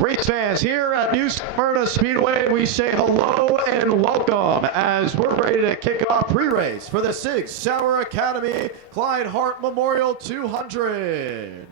Race fans, here at Nau Smyrna Speedway, we say hello and welcome as we're ready to kick off pre-race for the Sig Sauer Academy Clyde Hart Memorial 200.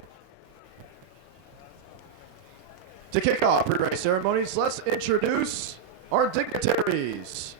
To kick off pre-race ceremonies, let's introduce our dignitaries.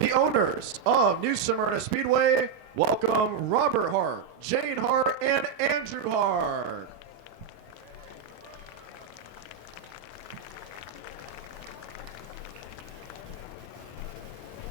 The owners of Nau Smyrna Speedway, welcome Robert Hart, Jane Hart, and Andrew Hart.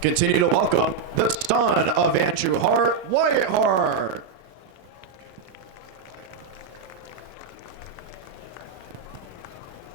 Continue to welcome the son of Andrew Hart, Wyatt Hart.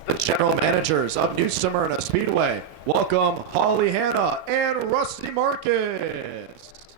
The general managers of Nau Smyrna Speedway, welcome Holly Hanna and Rusty Marcus.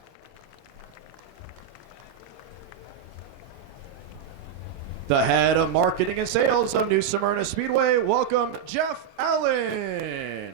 The head of marketing and sales of Nau Smyrna Speedway, welcome Jeff Allen.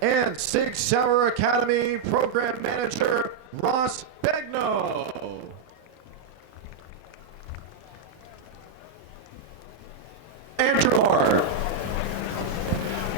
And Sig Sauer Academy Program Manager, Ross Begno. Andrew Hart.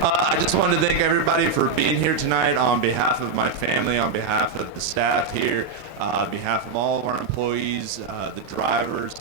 I just wanted to thank everybody for being here tonight on behalf of my family, on behalf of the staff here, on behalf of all of our employees, the drivers.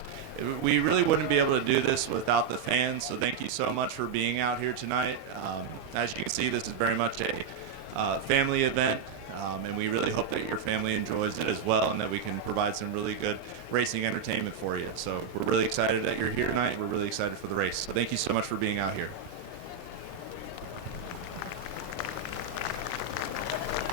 We really wouldn't be able to do this without the fans, so thank you so much for being out here tonight. As you can see, this is very much a family event, and we really hope that your family enjoys it as well and that we can provide some really good racing entertainment for you. So we're really excited that you're here tonight. We're really excited for the race. So thank you so much for being out here.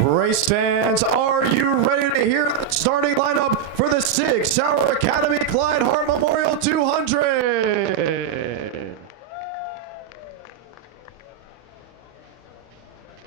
Race fans, are you ready to hear the starting lineup for the Sig Sauer Academy Clyde Hart Memorial 200?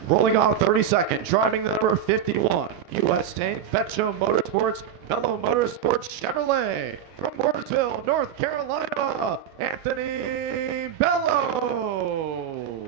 Rolling off 32nd, driving the number 51, U.S. Tank, Betcho Motorsports, Mellow Motorsports Chevrolet. From Mooresville, North Carolina, Anthony Bello.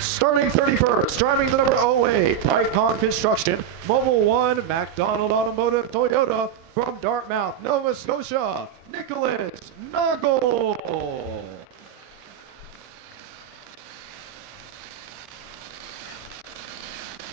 Starting 31st, driving the number 08, Icon Construction, Mobile One, McDonald Automotive, Toyota. From Dartmouth, Nova Scotia, Nicholas Noggle.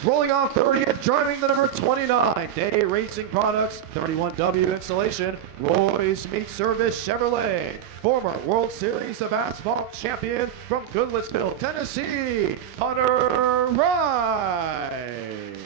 Rolling off 30th, driving the number 29, Day Racing Products, 31W Installation, Roy's Meat Service Chevrolet. Former World Series of Asphalt champion from Goodlettsville, Tennessee, Hunter Wright.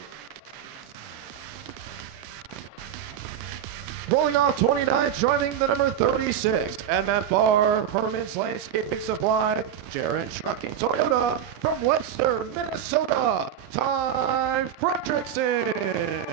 Rolling off 29th, driving the number 36, MFR Herman's Landscaping Supply, Jaron Trucking Toyota. From Webster, Minnesota, Ty Fredrickson.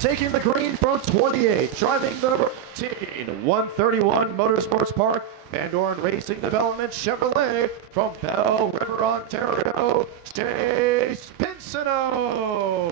Taking the green from 28, driving the number 18, 131 Motorsports Park, Van Dorn Racing Development Chevrolet. From Bell River, Ontario, Chase Pinsino.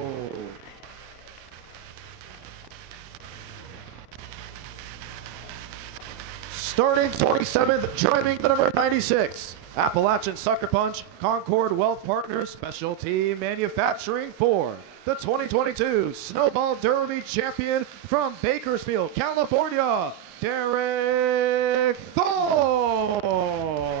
Starting 27th, driving the number 96, Appalachian Sucker Punch, Concord Wealth Partners Specialty Manufacturing for the 2022 Snowball Derby Champion from Bakersfield, California, Derek Thorne.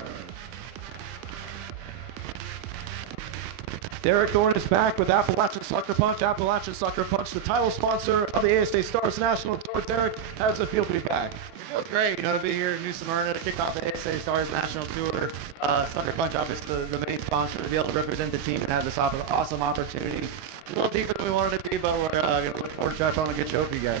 Derek Thorne is back with Appalachian Sucker Punch. Appalachian Sucker Punch, the title sponsor of the ASA Stars National Tour. Derek, how does it feel to be back? It feels great, to be here in Nau Smyrna to kick off the ASA Stars National Tour. Sucker Punch, obviously the main sponsor, to be able to represent the team and have this awesome opportunity. A little deeper than we wanted to be, but we're going to look forward to trying to put on a good show for you guys.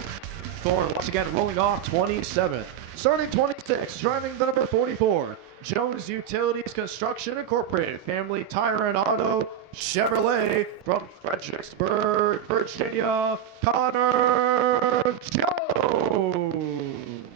Thorne once again rolling off 27th. Starting 26th, driving the number 44, Jones Utilities Construction Incorporated, Family Tire and Auto Chevrolet. From Fredericksburg, Virginia, Connor Jones.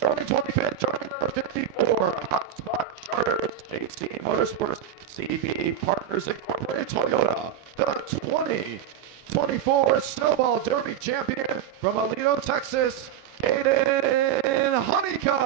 Starting 25th, joining number 54, Hotspot Charters, JC Motorsports, CB Partners Incorporated, Toyota, the 2024 Snowball Derby champion from Alito, Texas, Aiden Honeycutt.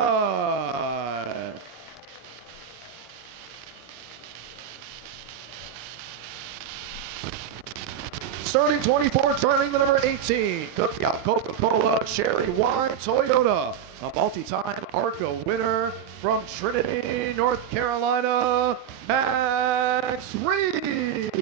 Starting 24, joining the number 18, Cookout Coca-Cola Cherry Wine Toyota, a multi-time ARCA winner from Trinity, North Carolina, Max Reeves.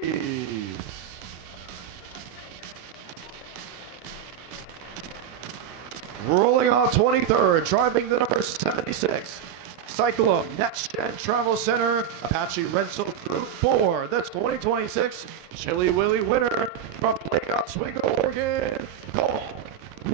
Rolling off 23rd, driving the number 76, Cyclone Next Gen Travel Center, Apache Rental Group 4, the 2026 Chili Willy winner from Lake Oswego, Oregon, Cole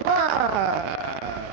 Raz.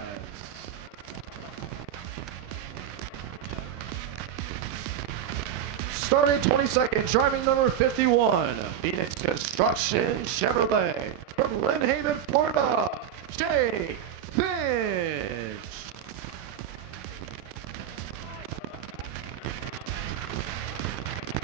Starting 22nd, driving number 51, Phoenix Construction Chevrolet, from Lynn Haven, Florida, Jake Finch.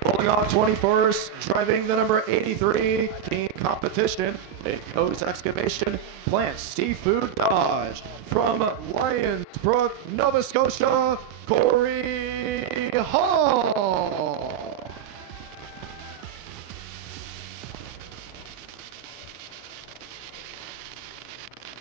Rolling off 21st, driving the number 83, Team Competition, Midcoast Excavation, Plant Seafood Dodge, from Lionsbrook, Nova Scotia, Corey Hall.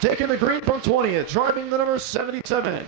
Taking the green from 20th, driving the number 77,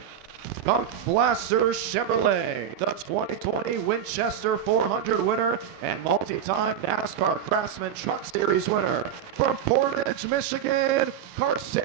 Skunk Blaster Chevrolet, the 2020 Winchester 400 winner and multi-time NASCAR Craftsman Truck Series winner. From Portage, Michigan, Carson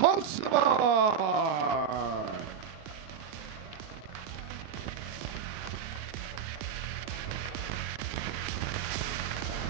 Hosevar.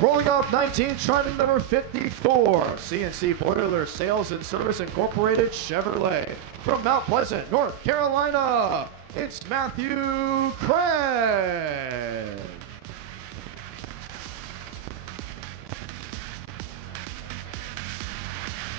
Rolling off 19, driving number 54, CNC Boiler Sales and Service Incorporated Chevrolet. From Mount Pleasant, North Carolina, it's Matthew Craig.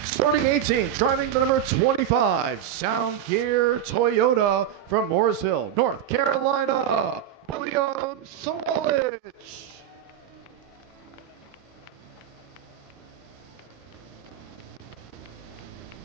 Starting 18, driving the number 25, Sound Gear Toyota from Mooresville, North Carolina, William Solich.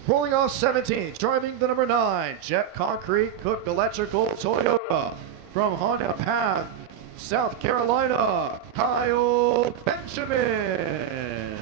Rolling off 17, driving the number 9, Jet Concrete Cook Electrical Toyota from Honda Path, South Carolina, Kyle Benjamin.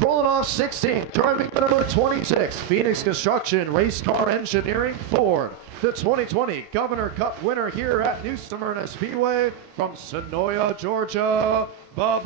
Rolling off 16, driving the number 26, Phoenix Construction Race Car Engineering Ford, the 2020 Governor Cup winner here at New Smyrna Speedway from Sonoya, Georgia, Bubba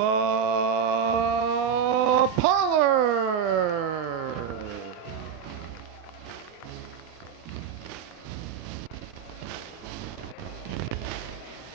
Pollard.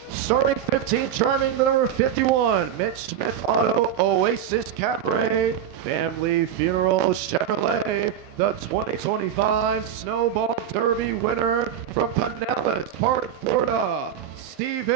Starting 15, driving the number 51, Mitch Smith Auto Oasis Cabaret Family Funeral Chevrolet, the 2025 Snowball Derby winner from Pinellas Park, Florida, Stephen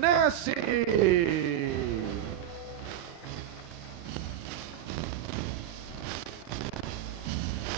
Nau Sea.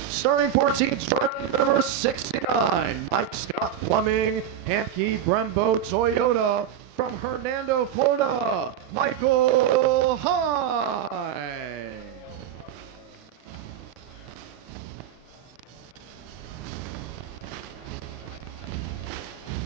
Starting 14, driving the number 69, Mike Scott Plumbing, Hampkey Brembo Toyota from Hernando, Florida, Michael High.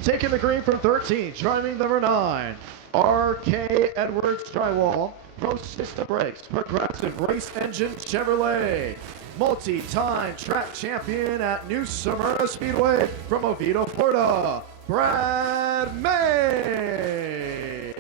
Taking the green from 13, driving number 9, R.K. Edwards Drywall from System Brakes, Progressive Race Engine Chevrolet. Multi-time track champion at New Smyrna Speedway from Oviedo, Florida, Brad May.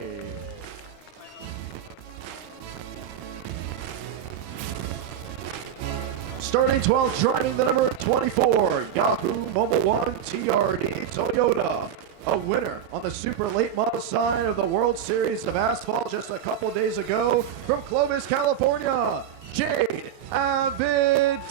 Starting 12th, driving the number 24, Yahoo Mobile One TRD Toyota. A winner on the super late model side of the World Series of Asphalt just a couple days ago from Clovis, California, Jade Avidizian.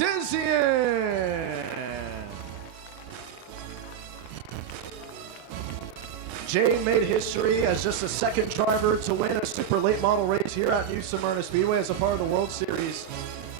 Jay made history as just the second driver to win a super late model race here at New Smyrna Speedway as a part of the World Series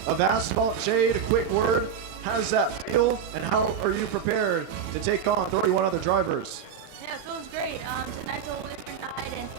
of Asphalt. Jade, a quick word. How does that feel, and how are you prepared to take on 31 other drivers? Yeah, it feels great. Tonight's a whole different night and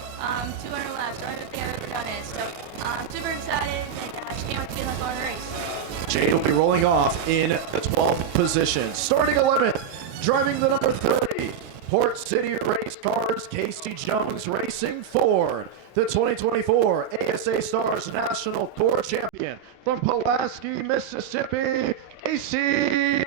200 laps. I don't think I've ever done it. So I'm super excited and I just can't wait to get in the car and race. Jade will be rolling off in the 12th position. Starting 11th, driving the number 30, Port City Race Cars, Casey Jones Racing Ford. The 2024 ASA Stars National Tour Champion from Pulaski, Mississippi, Casey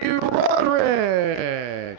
Roderick.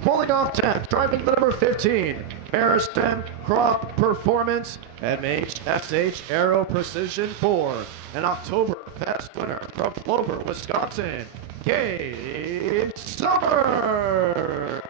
Pulling off 10th, driving the number 15, Mariston Crop Performance, MHSH Aero Precision 4, an October Fest winner from Clover, Wisconsin, Gabe Summers.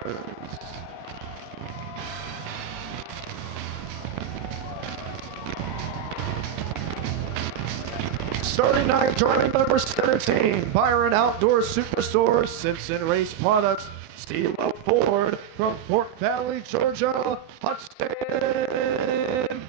Starting 9th, driving number 17, Byron Outdoor Superstore, Simpson Race Products, Stilo Ford from Fort Valley, Georgia, Hudson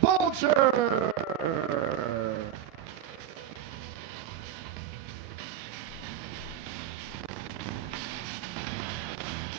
Bulger.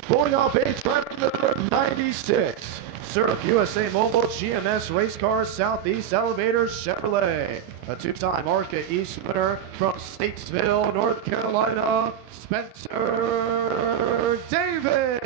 Pulling off 8th, driving the number 96, Surf USA Mobile GMS Race Cars Southeast Elevator Chevrolet. A two-time ARCA East winner from Statesville, North Carolina, Spencer Davis.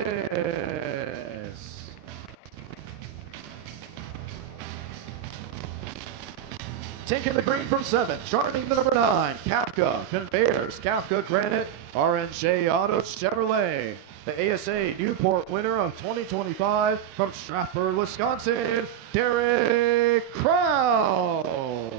Taking the green from 7th, driving the number 9, Kafka Conveyors, Kafka Granite, RNJ Auto Chevrolet. The ASA Newport winner of 2025 from Stratford, Wisconsin, Derek Krause.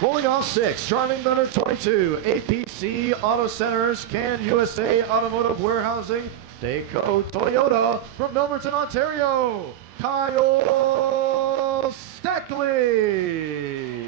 Rolling off 6, driving the number 22, APC Auto Centers, Can USA Automotive Warehousing, Dayco Toyota from Milverton, Ontario, Kyle Stackley.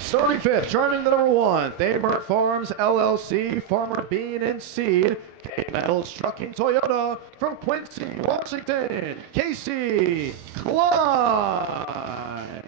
Starting 5th, driving the number 1, Thamer Farms LLC, Farmer Bean and Seed, K-Metals Trucking Toyota from Quincy, Washington, Casey Clyde.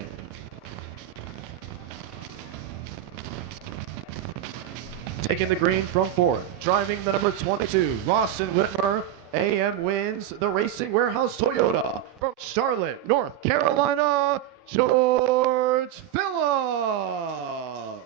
Taking the green from 4th, driving the number 22, Rawson Whitmer, AM wins the Racing Warehouse Toyota from Charlotte, North Carolina, George Phillips.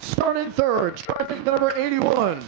Starting 3rd, driving the number 81,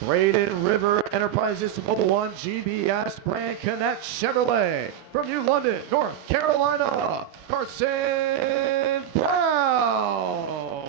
Braden River Enterprises Mobile One GBS Brand Connect Chevrolet from New London, North Carolina, Carson Brown.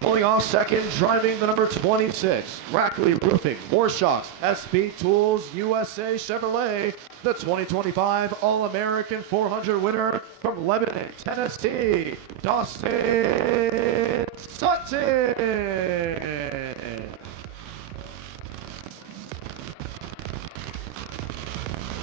Pulling off 2nd, driving the number 26, Rackley Roofing, Warshocks, SP Tools, USA Chevrolet, the 2025 All-American 400 winner from Lebanon, Tennessee, Dawson Sutton.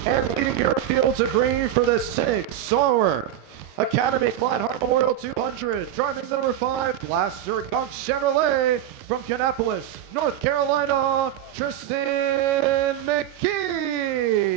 And leading your field to green for the 6th, Sauer Academy Clyde Hart Memorial 200, driving the number 5, Blaster Gunk Chevrolet from Kannapolis, North Carolina, Tristan McKee.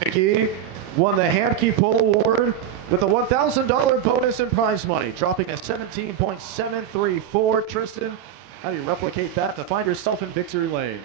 McKee won the Hamke Pole Award with a $1,000 bonus in prize money, dropping a 17.734. Tristan, how do you replicate that to find yourself in victory lane?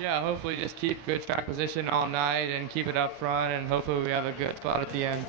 Yeah, hopefully just keep good track position all night and keep it up front, and hopefully we have a good spot at the end.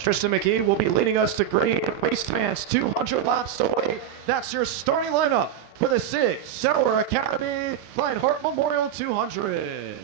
Tristan McKee will be leading us to green. Race fans, 200 laps away. That's your starting lineup for the 6th Sauer Academy Clyde Hart Memorial 200.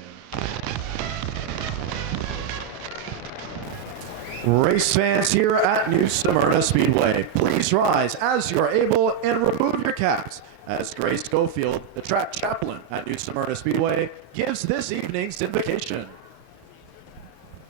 Race fans here at New Smyrna Speedway, please rise as you are able and remove your caps as Grace Schofield, the track chaplain at New Smyrna Speedway, gives this evening's invocation.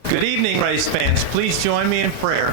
Good evening, race fans. Please join me in prayer.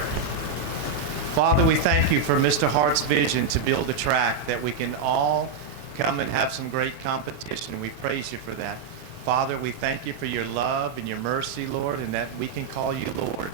Father, we thank you for Mr. Hart's vision to build a track that we can all come and have some great competition. We praise you for that. Father, we thank you for your love and your mercy, Lord, and that we can call you Lord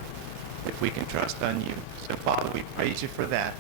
if we can trust on you. So, Father, we praise you for that.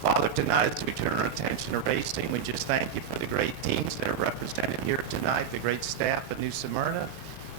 Father, tonight as we turn our attention to racing, we just thank you for the great teams that are represented here tonight, the great staff at New Smyrna,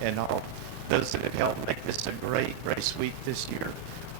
and all those that have helped make this a great race week this year.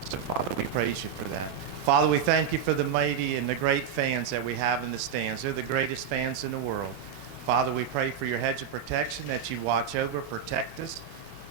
So, Father, we praise you for that. Father, we thank you for the mighty and the great fans that we have in the stands. They're the greatest fans in the world. Father, we pray for your hedge of protection, that you watch over, protect us.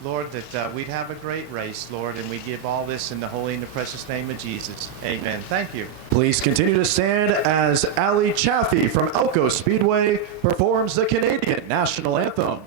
Lord, that we'd have a great race, Lord, and we give all this in the holy and the precious name of Jesus. Amen. Thank you. Please continue to stand as Ali Chaffee from Elko Speedway performs the Canadian National Anthem.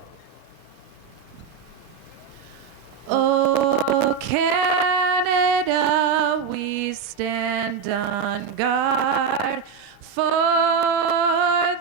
Oh, Canada, we stand on guard for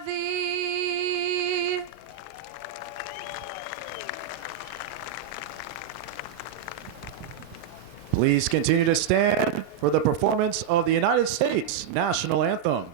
thee. Please continue to stand for the performance of the United States National Anthem.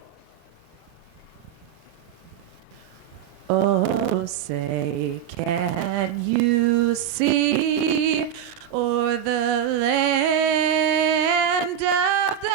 Oh, say, can you see o'er the land of the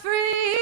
free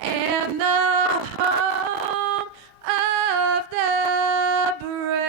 and the home of the brave?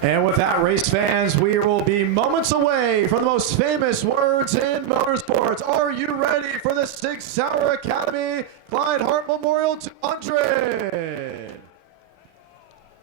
And with that, race fans, we will be moments away from the most famous words in motorsports. Are you ready for the Sig Sauer Academy Clyde Hart Memorial 200?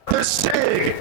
The Sig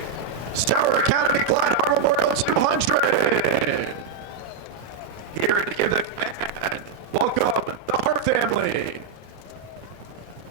Sauer Academy Clyde Hart Memorial 200. Here to give the command. Welcome, the Hart family.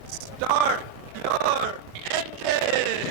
Start your engine.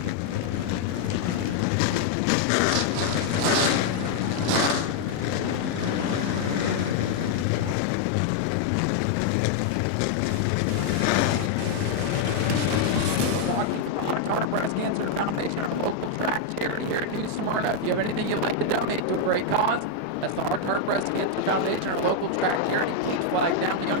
Breast Cancer Foundation, our local track charity here at New Smyrna. If you have anything you'd like to donate to a great cause, that's the Hart Breast Cancer Foundation, our local track charity. Please flag down the young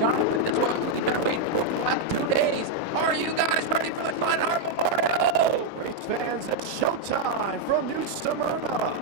Jonathan, this one we've been waiting for the last 2 days. Are you guys ready for the Clyde Hart Memorial? Race fans, it's showtime from New Smyrna.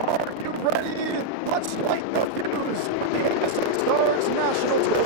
Are you ready? Let's light the fuse for the ASA Stars National Tour.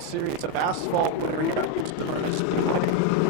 Series of Asphalt winner here at New Smyrna Speedway.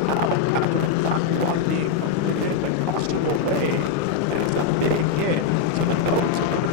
Now, after the Black one being completed the caution away, and it's a big hit to the nose of the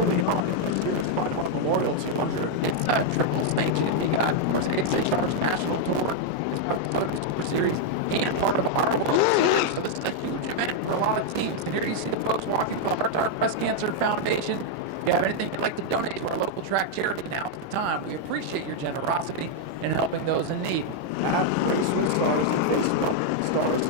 early on in the year's Clyde Hart Memorial 200. It's a triple sanction. We got, of course, ASA Stars National Tour. It's part of the Motor Super Series and part of our World Series. So this is a huge event for a lot of teams. And here you see the folks walking for the Hart Breast Cancer Foundation. If you have anything you'd like to donate to our local track charity, now's the time. We appreciate your generosity in helping those in need. At Race with Stars and Facebook Stars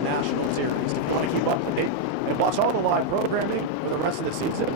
National Series. If you want to keep up to date and watch all the live programming for the rest of the season,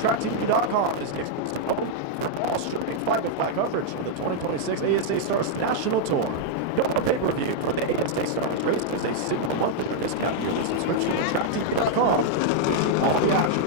TrackTV.com is the exclusive home for all streaming flag-to-flag coverage of the 2026 ASA Stars National Tour. No more pay-per-view for the ASA Stars race is a single month of discount yearly subscription to TrackTV.com. All the action.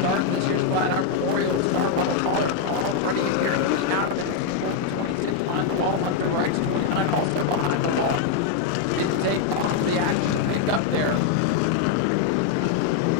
start this year's Clyde Memorial Star Model Caller already here pushing out of it. 26 behind the wall, Hunter Rice 29 also behind the wall. Didn't take off the action pick up there.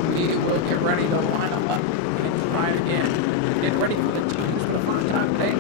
We will get ready to line them up and try it again. Get ready for the twos for the first time today.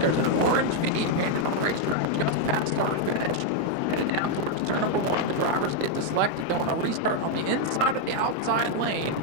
There's an orange mini painted on the racetrack just past start finish. Headed down towards turn number 1. The drivers get to select and don't want to restart on the inside of the outside lane.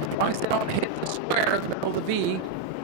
As long as they don't hit the square in the middle of the V,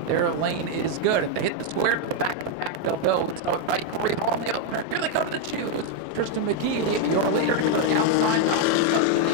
their lane is good. If they hit the square to the back of the pack, they'll go. And so by Corey Hall in the opener. Here they go to the choose. Tristan McGee, your leader, to the outside, not to the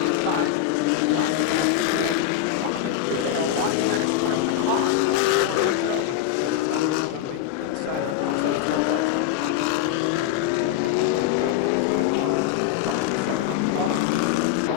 inside.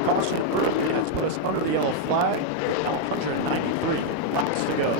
Caution early has put us under the yellow flag. Now 193 laps to go.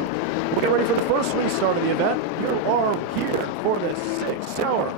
We'll get ready for the first restart of the event. You are here for this 6-hour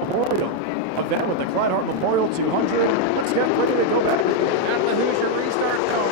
Memorial event with the Clyde Hart Memorial 200. Let's get ready to go back. Out of the Hoosier restart zone.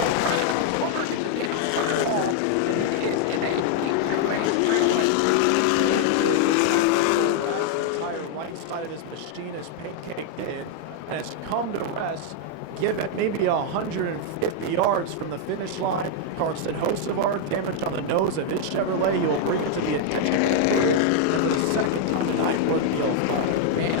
Given maybe 150 yards from the finish line. Carson Hosevar, damage on the nose of his Chevrolet. You'll bring it to the attention and for the second time tonight for the yellow flag. Man,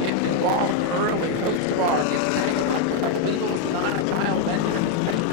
getting involved early. Hosevar gets a legal not a Kyle Benjamin.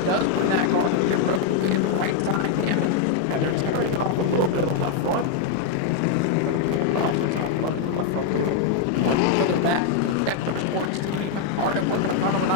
Does win that car to the road at the right time. Damage. And they're tearing off a little bit of left front. To the back. Vector Sports team. Hard at work on number 9.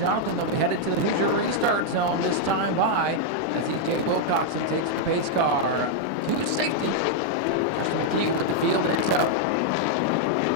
Jonathan will be headed to the Hoosier restart zone this time by as EJ Wilcoxon takes the pace car to safety. Tristan McGee with the field in tow.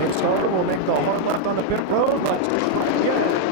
Pit starter will make the hard left on the pit road. Let's try again.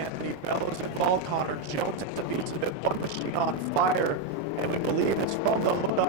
Anthony Bellows involved. Connor Jones at the beats of it. One machine on fire, and we believe it's from the hood up.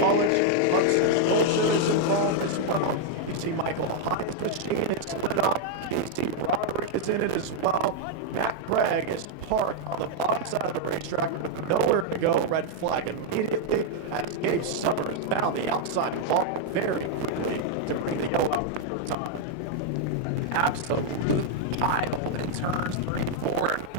College Hudson Culture is involved as well. You see Michael Hines' machine is lit up. Casey Roderick is in it as well. Matt Craig is parked on the bottom side of the racetrack with nowhere to go. Red flag immediately as Gabe Summers found the outside wall very quickly to bring the yellow out for the third time. Absolute pile in turns 3 and 4. We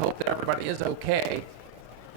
hope that everybody is okay.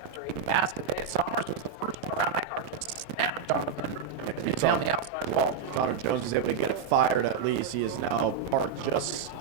After a massive hit, Summers was the first one around. That car just snapped on him. It's on the outside wall. Connor Jones was able to get it fired at least. He is now parked just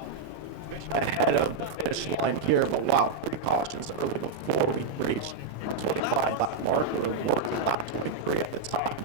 ahead of the finish line here, but wow, precautions early before we reached 25 lap marker, working lap 23 at the time.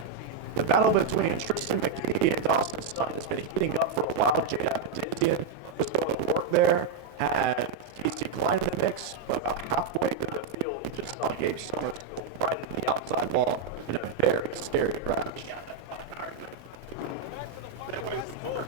The battle between Tristan McKee and Dawson Sutton has been heating up for a while. Jade Abadizian was going to work there, had Casey Clyde in the mix, but about halfway through the field, he just saw Gabe Summers go right into the outside wall in a very scary crash.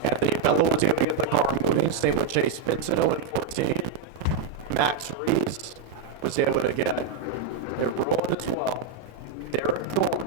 Anthony Bello was able to get the car moving. Same with Chase Benson, 0-14. Max Rees was able to get it rolling as well. Derek Thorne.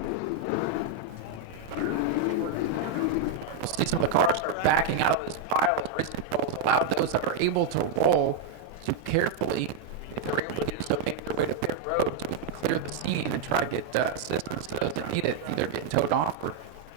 We'll see some of the cars start backing out of this pile as race controls allowed those that are able to roll to carefully, if they're able to do so, make their way to pit road so we can clear the scene and try to get assistance to those that need it, either getting towed off or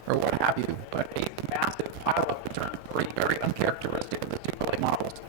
what have you. But a massive pile up to turn 3, very uncharacteristic of the Super models.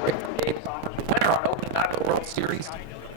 Break from Gabe Summers, winner on opening night of the World Series,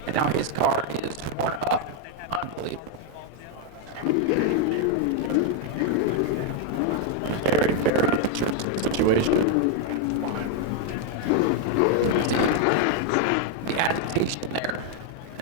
and now his car is torn up. Unbelievable. Very, very interesting situation. The agitation there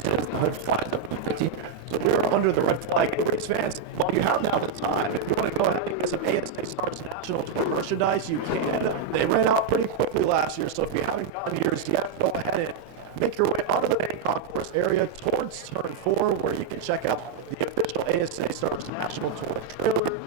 as the hood flies up to 15. So we're under the red flag. Hey, race fans, while you have now the time, if you want to go ahead and get some ASA Stars National Tour merchandise, you can. They ran out pretty quickly last year, so if you haven't gotten yours yet, go ahead and make your way onto the main concourse area towards Turn 4, where you can check out the official ASA Stars National Tour trailer,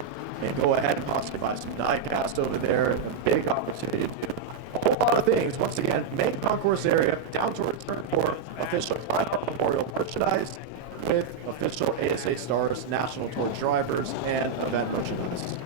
and go ahead and possibly buy some die-cast over there. A big opportunity to do a whole lot of things. Once again, main concourse area, down towards Turn 4, official Clyde Hart Memorial merchandise, with official ASA Stars National Tour drivers and event merchandise.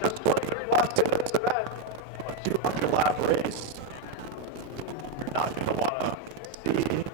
Just 23 laps into this event, a 200 lap race. You're not going to want to see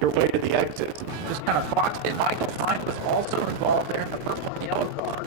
your way to the exit. Just kind of boxed in. Michael Hines was also involved there in the first one, the yellow car.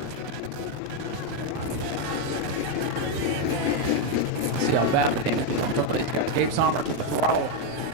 See how bad the damage is on some of these guys. Gabe Summers with the throttle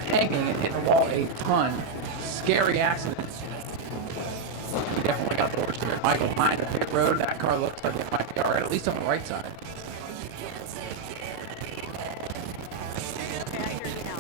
hanging and hitting the wall a ton. Scary accidents. We definitely got the worst of it. Michael Hines at pit road. That car looks like it might be all right, at least on the right side.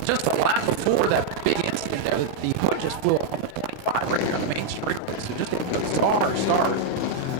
Just the lap before that big incident there, the hood just flew up on the 25 right here on the main street. So just a bizarre start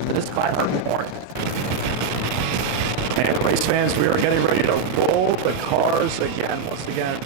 to this Clyde Hart Memorial. And race fans, we are getting ready to roll the cars again. Once again,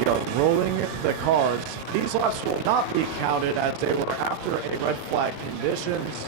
we are rolling the cars. These laps will not be counted as they were after a red flag conditions.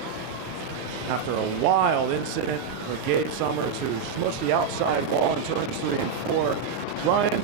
After a wild incident with Gabe Summers, who smushed the outside wall in turns 3 and 4. Ryan,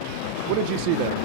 what did you see there?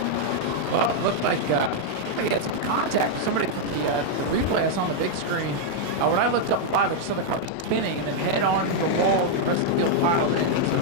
Well, it looked like he had some contact with somebody from the replay I saw on the big screen. When I looked up live, I just saw the car spinning and then head on the wall. The rest of the field piled in. So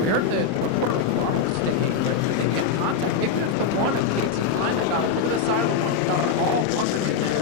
we heard the reporter was almost sticking, but they didn't get contact. If it's the one that takes in line, they got over the side of the one, they got all under in there.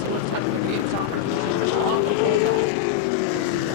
So what's happening with Gabe Summers? On the wall.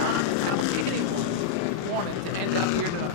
Not how anyone wanted to end up here tonight.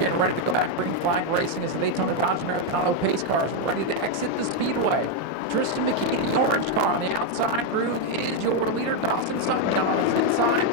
Getting ready to go back, green flag racing as the Daytona Dodge Americano pace cars ready to exit the speedway. Tristan McKee, the orange car on the outside groove is your leader. Dawson Sutton down on his inside.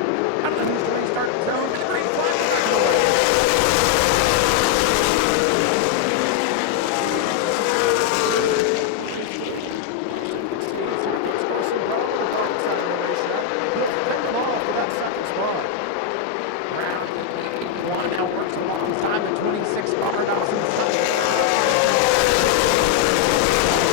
Out of the neutral start zone to the green flag.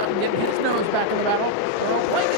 Sutton getting his nose back in the battle. Earl Blake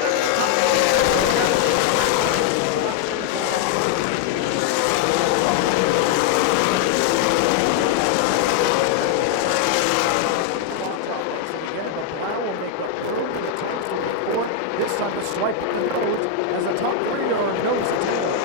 this time to swipe at the nose as the top three are nose to tail.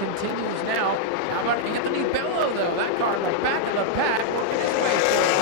continues now. How about Anthony Bello, though? That car right back in the pack, working his way through.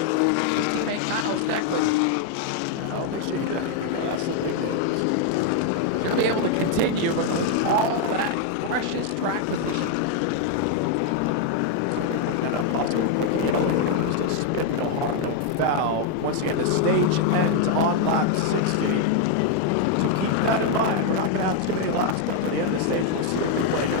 now. Once again, the stage ends on lap 60. So keep that in mind. We're not going to have too many laps left. At the end of the stage, we'll see a replay here.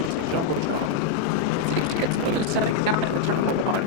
It's a jumbotron. See if she gets loose, setting it down at the turn one.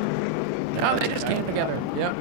No, they just came together. Yep.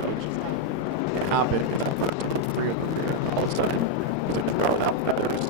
So it just can't happen because that first two, three of the rear. All of a sudden, it's like the girl without feathers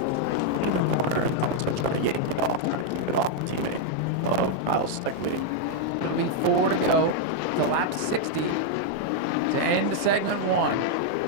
in the corner, and all of a sudden trying to yank it off, trying to keep it off the teammate of Kyle Steckley. It'll be 4 to go to lap 60 to end segment 1.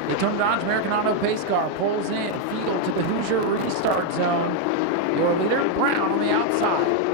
The Tom Dodge American Auto pace car pulls in, field to the Hoosier restart zone. Your leader, Brown, on the outside.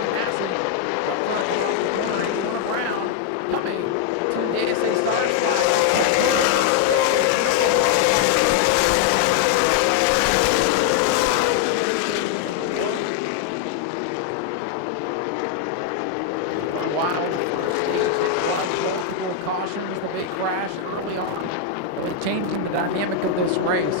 Changing the dynamic of this race.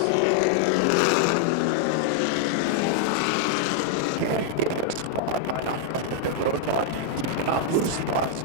Not lose spots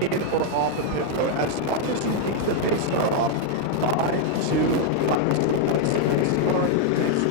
in or off the pit road as long as you keep the pace car off 5 to laps. Once the pace car gets to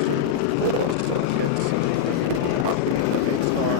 little circuits, the pace car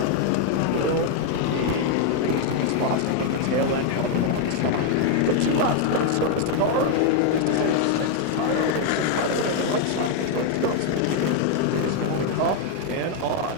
will be spots on the tail end of the pace car. For 2 laps, don't service the car. Up and on.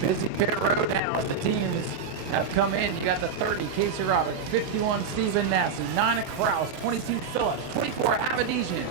Busy pit road now as the teams have come in. You got the 30, Casey Roberts, 51, Stephen Nassy, 9 Kraus, 22, Phillips, 24, Avedisian,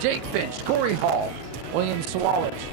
Jake Finch, Corey Hall, William Swalledge,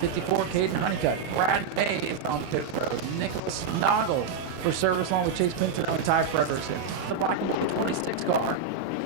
54, Caden Honeycutt, Brad Hayes on pit road, Nicholas Noggle for service along with Chase Pinto and Ty Frederiksen. The black and 26 car.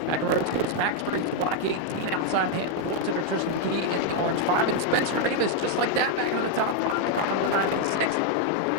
Back road goes Max Briggs, black 18, outside hand, Wilton, Tristan Key, and the orange 5, and Spencer Davis, just like that, back into the top 5, on 96.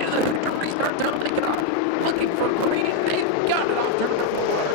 Into the Hoosier restart zone, they get off, looking for green, they've got it off turn number 4.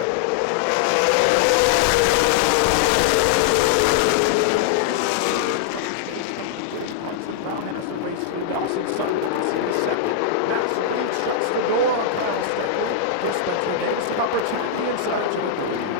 Brown has the race through Dawson Sundance in second. Max Briggs shuts the door on Kyle Steckley. Gives Spencer Davis an opportunity inside to the lead.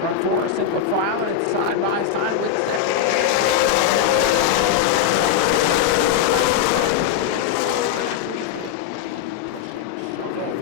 Front 4 is single file, and it's side by side with the second.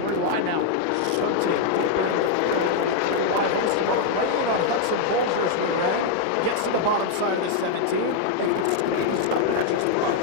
Very wide now. Gets to the bottom side of the 17. And he squeezes up Patrick's block.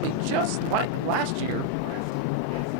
probably just like last year,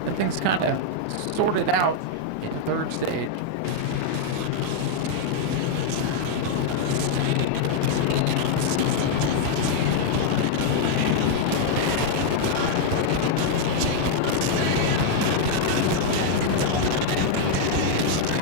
that things kind of sorted out in the third stage.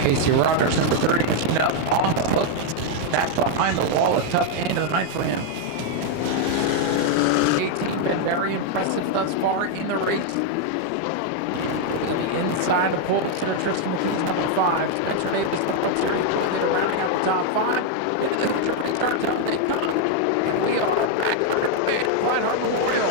Casey Rogers, number 30, machine up on the hook. Back behind the wall, a tough end of the night for him. 18 been very impressive thus far in the race. He'll be inside the pole consider Tristan McKee's number 5. Spencer Davis, the World Series leader, rounding out the top 5. Into the Couture restart zone they come. And we are back underway at Clyde Hart Memorial.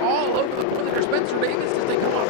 All over the point leader, Spencer Davis, as they come up.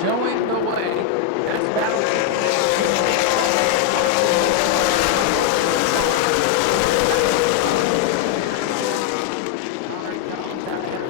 Showing the way. That's battle.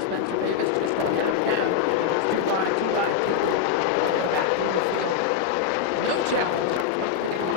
Spencer Davis just going down again. 2 by 2 by 2. Back in the field. No challenge.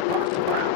Across the ground.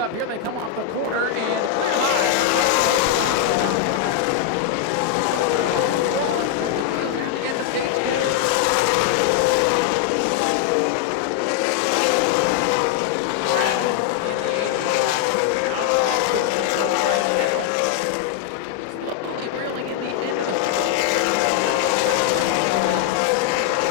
up. Here they come off the quarter and clear high.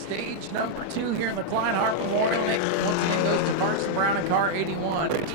Stage number 2 here in the Clyde Hart Memorial. Once again goes to Carson Brown and car 81. Look at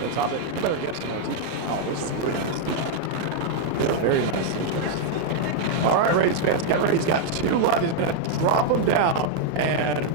the top of it. You better guess tonight. Oh, this is really nice. Yeah, very nice. All right, race fans, get ready. He's got 2 left. He's going to drop them down, and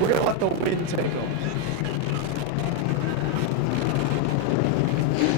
we're going to let the wind take them.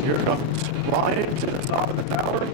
You're going to flying to the top of the tower.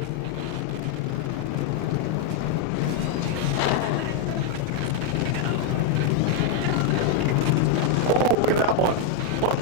Oh, look at that one. One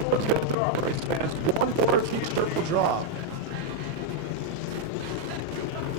more is going to drop, race fans. One more t-shirt will drop.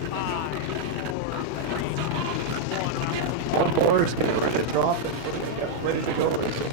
5, 4, 3, 2, 1. One more is getting ready to drop it. We're going to get ready to go racing.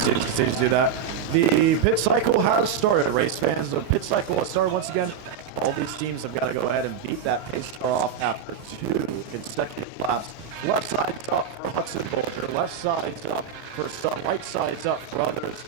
Continues to do that. The pit cycle has started, race fans. The pit cycle has started once again. All these teams have got to go ahead and beat that pace car off after 2 consecutive laps. Left side's up for Hudson Bolger. Left side's up for some. Right side's up for others.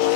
And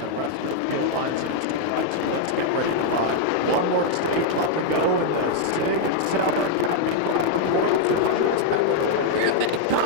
the rest of the field lines into the right. So let's get ready to ride. One more stage up to go in the Sig and Sauber Academy. Here they come.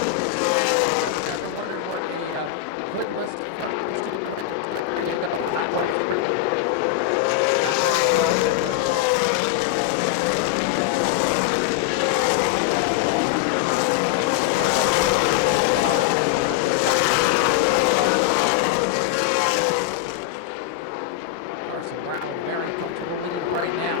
Brown very comfortable lead right now.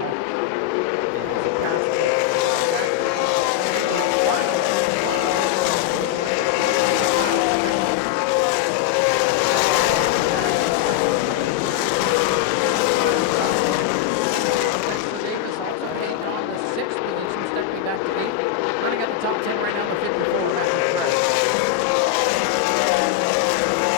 Davis also hanging on to 6th position, stepping back to 8th. Running at the top 10 right now, the 54.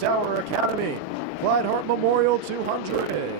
Tower Academy, Clyde Hart Memorial 200.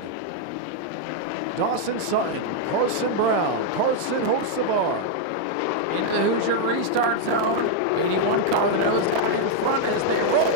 Dawson Sutton, Carson Brown, Carson Hocevar. Into the Hoosier restart zone. 81 car the nose down in front as they roll.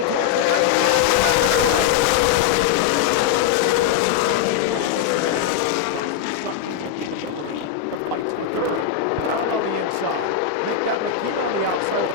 Brown on the inside. Make that McKee on the outside.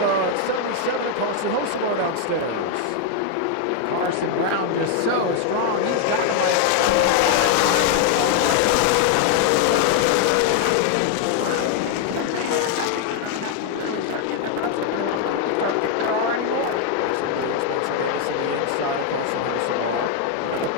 The 77 of Carson Hocevar downstairs. Carson Brown just so strong. He's got him right.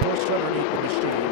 Push underneath the machine.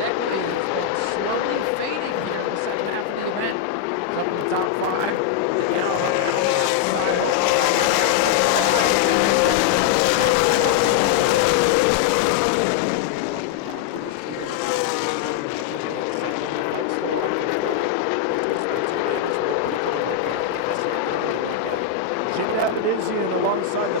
Alongside the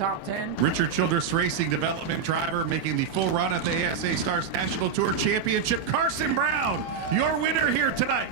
top 10. Richard Childress Racing Development driver making the full run at the ASA Stars National Tour Championship. Carson Brown, your winner here tonight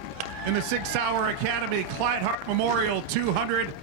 in the 6 Hour Academy Clyde Hart Memorial 200.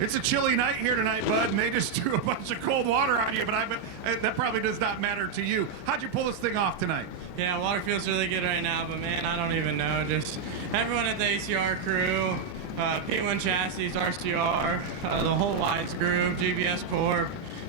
It's a chilly night here tonight, bud, and they just threw a bunch of cold water on you, but that probably does not matter to you. How'd you pull this thing off tonight? Yeah, water feels really good right now, but man, I don't even know. Just everyone at the ACR crew, P1 Chassis, RCR, the whole Wides group, GBS Corp,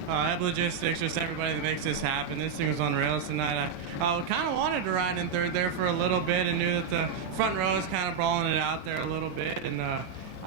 Ebb Logistics, just everybody that makes this happen. This thing was on rails tonight. I kind of wanted to ride in third there for a little bit and knew that the front row was kind of brawling it out there a little bit, and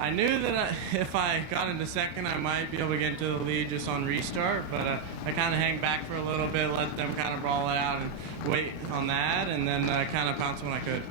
I knew that if I got into second, I might be able to get into the lead just on restart, but I kind of hang back for a little bit, let them kind of brawl it out and wait on that, and then kind of pounce when I could.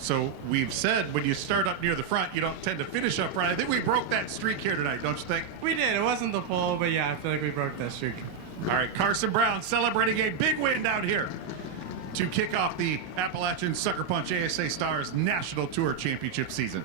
So we've said when you start up near the front, you don't tend to finish up front. I think we broke that streak here tonight, don't you think? We did. It wasn't the pole, but yeah, I feel like we broke that streak. All right, Carson Brown celebrating a big win down here to kick off the Appalachian Sucker Punch ASA Stars National Tour Championship season.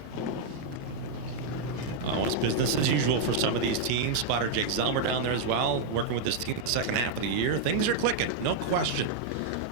It's business as usual for some of these teams. Spotter Jake Zelmer down there as well, working with this team the second half of the year. Things are clicking, no question.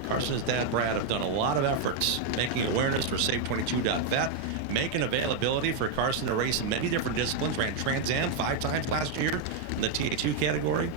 Carson's dad, Brad, have done a lot of efforts making awareness for Save22.vet, making availability for Carson to race in many different disciplines. Ran Trans Am 5 times last year in the TA2 category.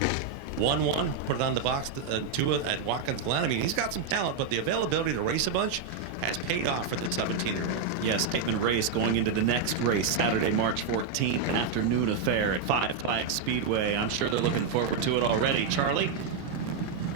Won one, put it on the box 2 at Watkins Glen. I mean, he's got some talent, but the availability to race a bunch has paid off for the 17-year-old. Yes, statement race going into the next race, Saturday, March 14th, an afternoon affair at 5 Flags Speedway. I'm sure they're looking forward to it already. Charlie?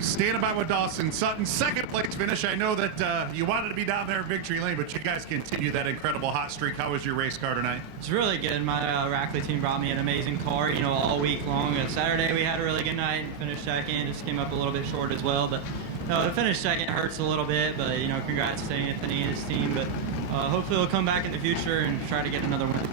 Standing by with Dawson Sutton, second place finish. I know that you wanted to be down there in Victory Lane, but you guys continue that incredible hot streak. How was your race car tonight? It's really good. My Rackley team brought me an amazing car, you know, all week long. And Saturday we had a really good night. Finished second, just came up a little bit short as well. But to finish second hurts a little bit. But, you know, congrats to Anthony and his team. But hopefully he'll come back in the future and try to get another win.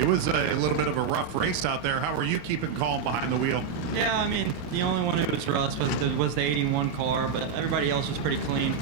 It was a little bit of a rough race out there. How were you keeping calm behind the wheel? Yeah, I mean, the only one who was rough was the 81 car, but everybody else was pretty clean.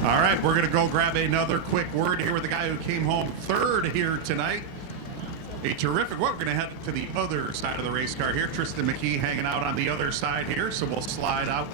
All right, we're going to go grab another quick word here with the guy who came home third here tonight. A terrific, well, we're going to head to the other side of the race car here. Tristan McKee hanging out on the other side here, so we'll slide out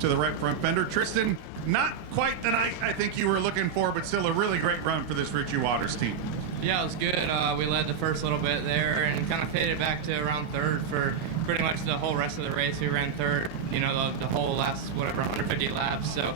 to the right front fender. Tristan, not quite the night I think you were looking for, but still a really great run for this Richie Waters team. Yeah, it was good. We led the first little bit there and kind of faded back to around third for pretty much the whole rest of the race. We ran third, you know, the whole last, 150 laps. So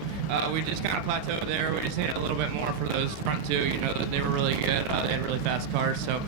we just kind of plateaued there. We just needed a little bit more for those front two. You know, they were really good. They had really fast cars. So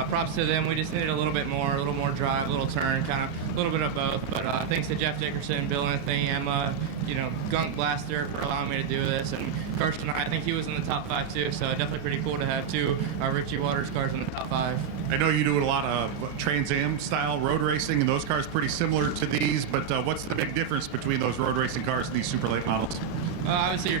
props to them. We just needed a little bit more, a little more drive, a little turn, kind of a little bit of both. But thanks to Jeff Dickerson, Bill Anthony, Emma, you know, Gunk Blaster for allowing me to do this. And Karsten, I think he was in the top 5 too. So definitely pretty cool to have 2 Richie Waters cars in the top 5. I know you do a lot of Trans Am style road racing, and those cars pretty similar to these, but what's the big difference between those road racing cars and these super late models? Obviously you're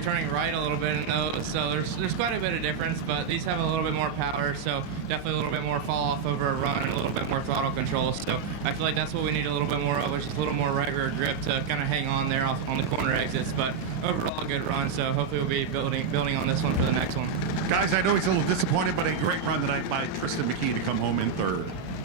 turning right a little bit in those, so there's quite a bit of difference, but these have a little bit more power, so definitely a little bit more fall off over a run and a little bit more throttle control. So I feel like that's what we need a little bit more of, which is a little more regular grip to kind of hang on there on the corner exits. But overall, a good run, so hopefully we'll be building on this one for the next one. Guys, I know he's a little disappointed, but a great run tonight by Tristan McKee to come home in third.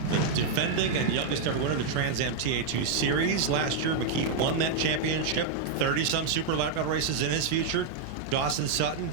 The defending and youngest ever winner of the Trans Am TA2 Series. Last year, McKee won that championship. 30-some super light metal races in his future. Dawson Sutton,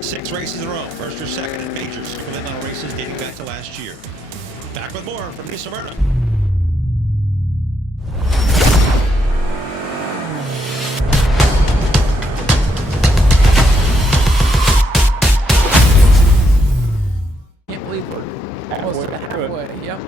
6 races in a row. First or second in major super light metal races dating back to last year. Back with more from Nau Smyrna. Can't believe we're almost halfway. Yep.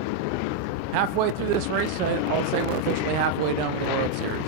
Halfway through this race, I'll say we're officially halfway done with the World Series.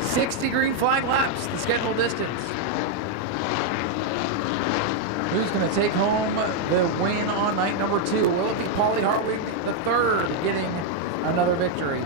60 green flag laps, the scheduled distance. Who's going to take home the win on night number 2? Will it be Paulie Hartwig III getting another victory?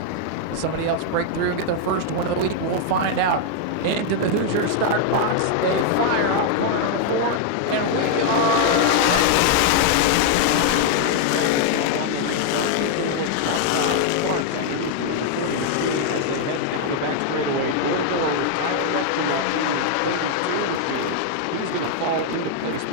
Will somebody else break through and get their first win of the week? We'll find out. Into the Hoosier start box, they fire off corner number 4, and we are...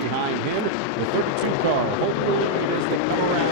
behind him. The 32 car holding the lead as they come around.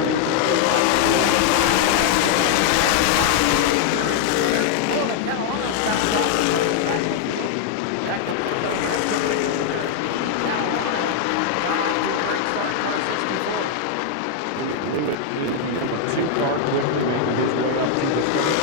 Road in the number 2 car, quickly making his way up to the front.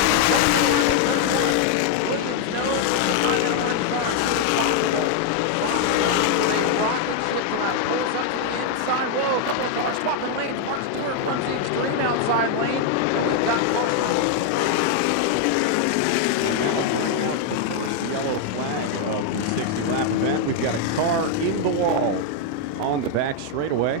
Back straightaway,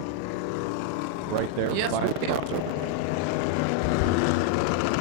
right there. Yes, by we the do. Couture.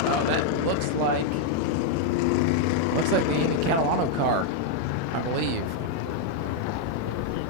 Oh, that looks like the Amy Catalano car, I believe.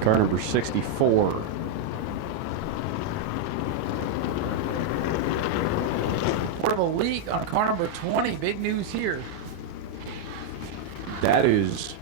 Car number 64. What of a leak on car number 20. Big news here. That is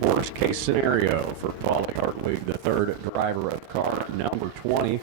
worst case scenario for Paulie Hartwig, the third driver of car number 20.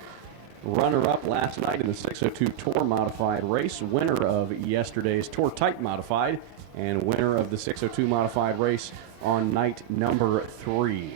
Runner-up last night in the 602 Tour Modified race, winner of yesterday's Tour Type Modified, and winner of the 602 Modified race on night number 3.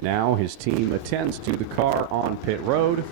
Now his team attends to the car on pit road.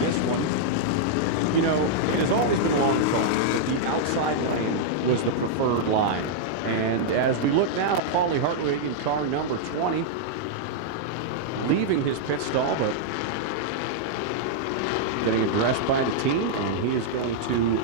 This one, you know, it has always been long thought that the outside lane was the preferred line. And as we look now, Paulie Hartwig in car number 20, leaving his pit stall, but getting addressed by the team, and he is going to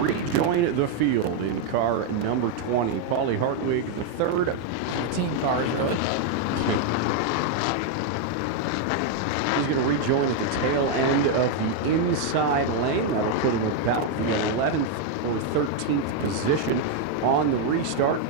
rejoin the field in car number 20. Paulie Hartwig, the third. The team car is good. He's going to rejoin at the tail end of the inside lane. That will put him about the 11th or 13th position on the restart.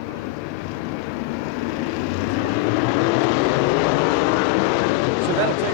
So that'll take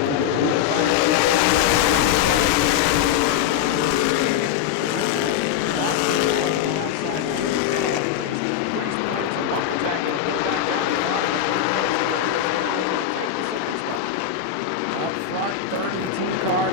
He's got a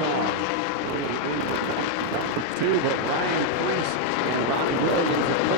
song. Number 2, but Ryan Priest and Ronnie Williams are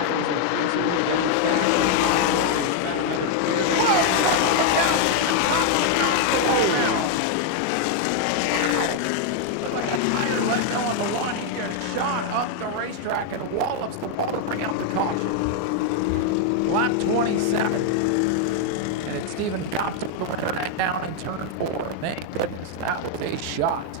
shot.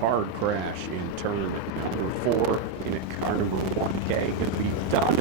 Hard crash in turn number 4 in car number 1K. Going to be done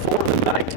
for the night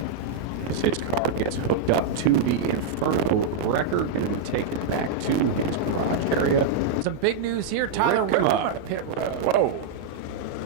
as his car gets hooked up to the Inferno wrecker. Going to be taken back to his garage area. Some big news here. Tyler Ripkema at pit road. Whoa.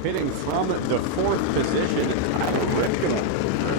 Pitting from the 4th position, Tyler Ripkema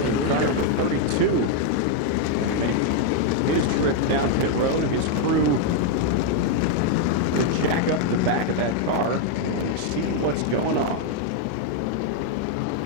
in car number 32. Making his trip down pit road. His crew to jack up the back of that car and see what's going on.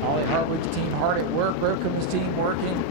Ollie Hartwig's team hard at work. Ripkema's team working.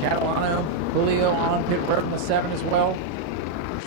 Catalano, Julio on pit road in the 7 as well.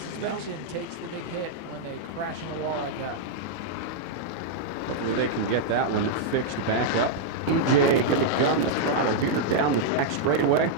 Suspension takes the big hit when they crash in the wall like that. Hopefully they can get that one fixed back up. EJ going to gun the throttle here down the back straightaway.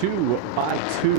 2 by 2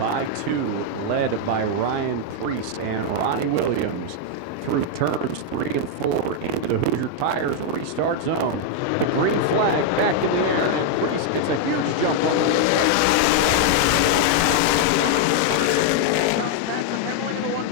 by 2, led by Ryan Priest and Ronnie Williams through turns 3 and 4 into the Hoosier Tires restart zone. The green flag back in the air, and Priest gets a huge jump on the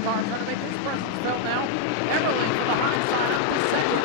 Trying to make his presence felt now. Everly for the high side up to second.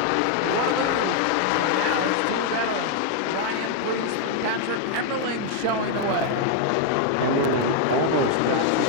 Now it's 2 veterans. Ryan Priest, Patrick Everling showing the way. And we're almost back to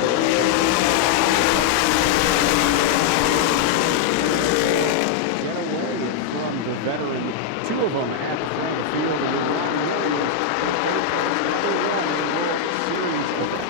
get away from the veteran. 2 of them at the front of the field, and then Ron Williams number 1 in the World Series event.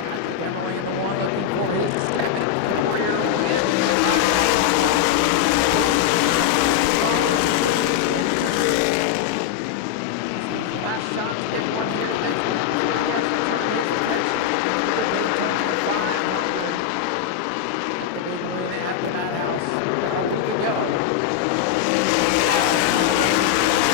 Patrick Everling in the 1 looking for his 7th career win. Last shot to everyone here to make it. The big win at the Madhouse a week ago.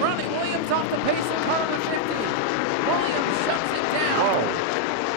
Ronnie Williams off the pace of car number 50. Williams shuts it down.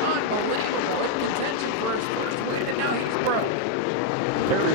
Unbelievable. In contention for his first win, and now he's broke. Very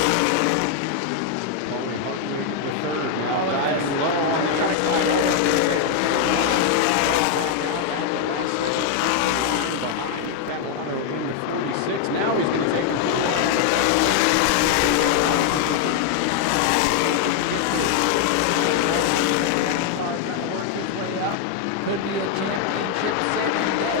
be a championship setting day.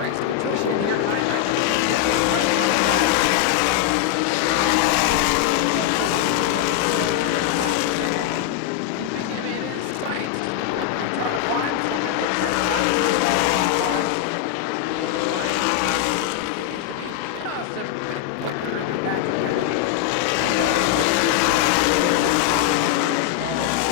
Race competition here tonight.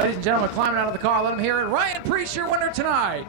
Ladies and gentlemen, climbing out of the car, let them hear it. Ryan Priest, your winner tonight.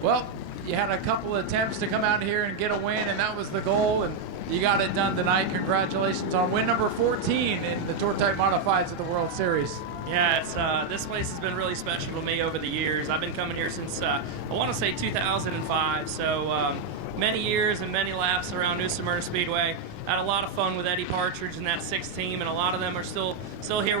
Well, you had a couple of attempts to come out here and get a win, and that was the goal, and you got it done tonight. Congratulations on win number 14 in the Tour Type Modifieds of the World Series. Yeah, it's this place has been really special to me over the years. I've been coming here since, I want to say 2005, so many years and many laps around Nau Smyrna Speedway. I had a lot of fun with Eddie Partridge and that 6 team, and a lot of them are still here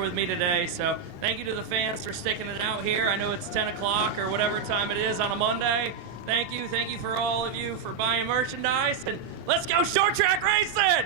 with me today. So thank you to the fans for sticking it out here. I know it's 10 o'clock or whatever time it is on a Monday. Thank you for all of you for buying merchandise, and let's go short track racing!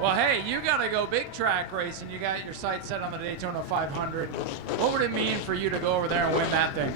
Well, hey, you got to go big track racing. You got your sights set on the Daytona 500. What would it mean for you to go over there and win that thing?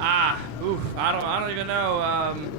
I don't even know.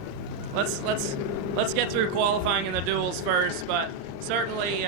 Let's get through qualifying in the duels first, but certainly,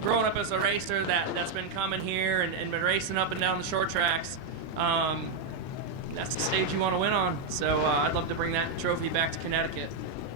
growing up as a racer that's been coming here and been racing up and down the short tracks, that's the stage you want to win on. So I'd love to bring that trophy back to Connecticut.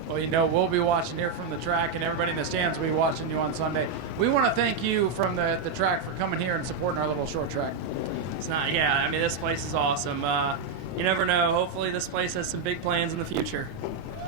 Well, we'll be watching here from the track, and everybody in the stands will be watching you on Sunday. We want to thank you from the track for coming here and supporting our little short track. This place is awesome. You never know. Hopefully this place has some big plans in the future.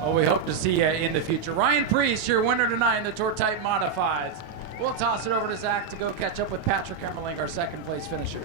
Oh, we hope to see you in the future. Ryan Priest, your winner tonight in the Tour Type Modifieds. We'll toss it over to Zach to go catch up with Patrick Emmerling, our second place finisher.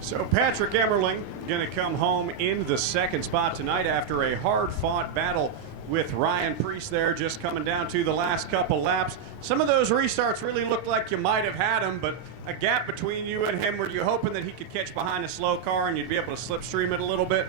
So Patrick Emmerling going to come home in the second spot tonight after a hard-fought battle with Ryan Priest there, just coming down to the last couple laps. Some of those restarts really looked like you might have had him, but a gap between you and him, were you hoping that he could catch behind a slow car and you'd be able to slipstream it a little bit?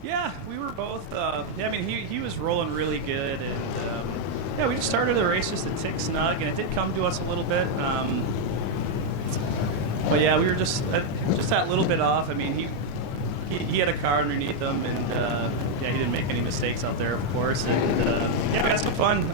Yeah, we were both. He was rolling really good, and we just started the race just a tick snug, and it did come to us a little bit. But yeah, we were just that little bit off. I mean, he had a car underneath him, and he didn't make any mistakes out there, of course. And we had some fun.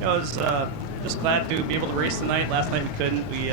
I was just glad to be able to race tonight. Last night we couldn't. We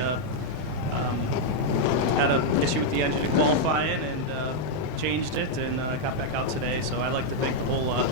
had an issue with the engine in qualifying and changed it, and got back out today. So I'd like to thank the whole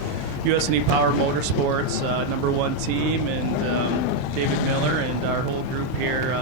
US&E Power Motorsports #1 team, and David Miller and our whole group here.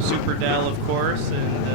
Super Dell, of course, and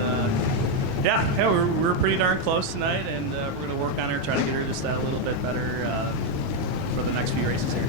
we're pretty darn close tonight, and we're going to work on her, try to get her just that a little bit better for the next few races here.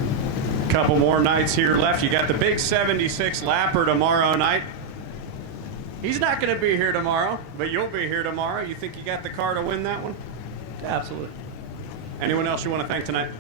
Couple more nights here left. You got the big 76 lapper tomorrow night. He's not going to be here tomorrow, but you'll be here tomorrow. You think you got the car to win that one? Yeah, absolutely. Anyone else you want to thank tonight?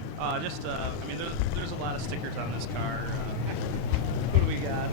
There's a lot of stickers on this car. What do we got?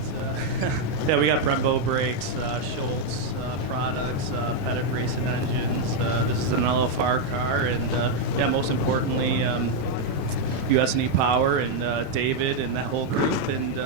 We got Brembo brakes, Schultz products, Pettit Racing engines. This is an LFR car, and most importantly, US&E Power and David and that whole group, and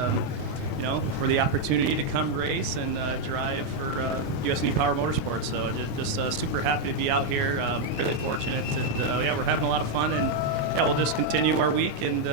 for the opportunity to come race and drive for US&E Power Motorsports. So just super happy to be out here. Really fortunate, and we're having a lot of fun, and we'll just continue our week, and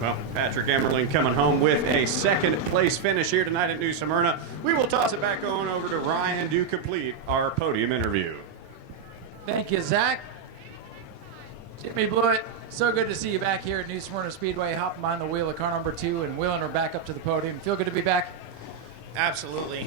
Well, Patrick Emmerling coming home with a second place finish here tonight at Nau Smyrna. We will toss it back on over to Ryan to complete our podium interview. Thank you, Zach. Jimmy Blewett, so good to see you back here at Nau Smyrna Speedway, hopping behind the wheel of car number 2 and wheeling her back up to the podium. Feel good to be back? Absolutely.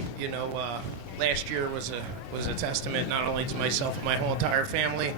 Last year was a testament not only to myself and my whole entire family,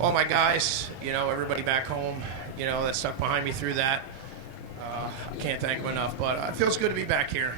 all my guys, everybody back home, that stuck behind me through that. I can't thank them enough, but it feels good to be back here.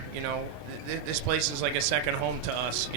This place is like a second home to us.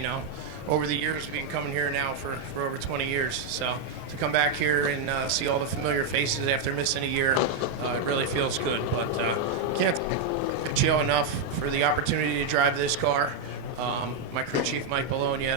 Over the years, we've been coming here now for over 20 years. So to come back here and see all the familiar faces after missing a year, it really feels good. But can't thank you enough for the opportunity to drive this car. My crew chief, Mike Bologna,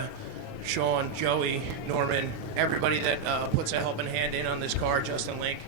Sean, Joey, Norman, everybody that puts a helping hand in on this car, Justin Link,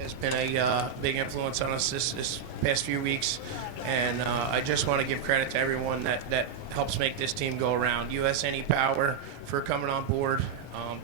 has been a big influence on us this past few weeks, and I just want to give credit to everyone that helps make this team go around. US&E Power for coming on board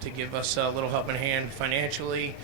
to give us a little helping hand financially.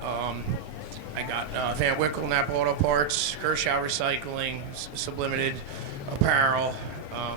I got Van Wickle, Napa Auto Parts, Gershow Recycling, Sublimited Apparel.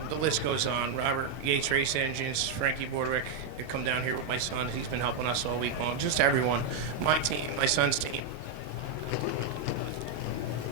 The list goes on. Robert Yates Race Engines, Frankie Bordwick, come down here with my son. He's been helping us all week long. Just everyone. My team, my son's team.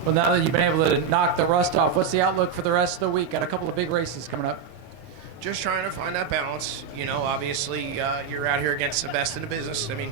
Well, now that you've been able to knock the rust off, what's the outlook for the rest of the week? Got a couple of big races coming up. Just trying to find that balance. You know, obviously, you're out here against the best in the business. I mean,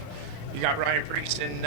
you got Ryan Priest and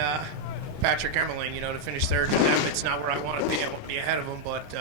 Patrick Emmerling, you know, to finish third with them. It's not where I want to be. I want to be ahead of them, but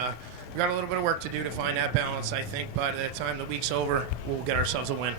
we got a little bit of work to do to find that balance. I think by the time the week's over, we'll get ourselves a win.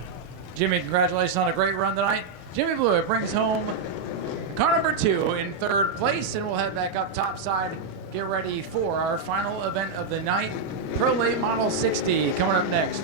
Jimmy, congratulations on a great run tonight. Jimmy Blewett brings home car number 2 in third place, and we'll head back up topside. Get ready for our final event of the night, Pro Late Model 60, coming up next.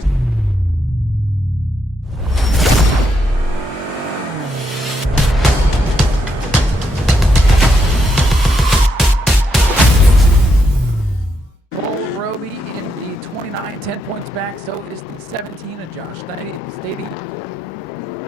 Cole Roby in the 29, 10 points back. So is the 17 of Josh Stady.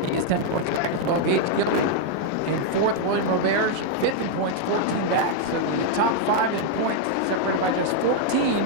He is 10 points back as well. Gage Gilbert in 4th, William Roberge, 5th in points, 14 back. So the top 5 in points separated by just 14.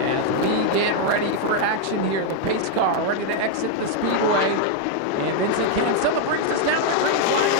As we get ready for action here, the pace car ready to exit the speedway. And Vincent Cancella brings us down the green flag.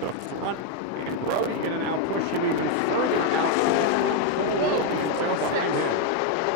The front, and Brody going to now push him even further out.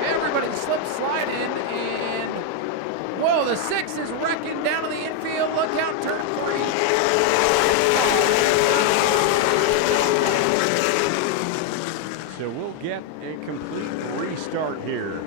Everybody slip slide in, and whoa, the 6 is wrecking down to the infield. Look out, turn 3. So we'll get a complete restart here.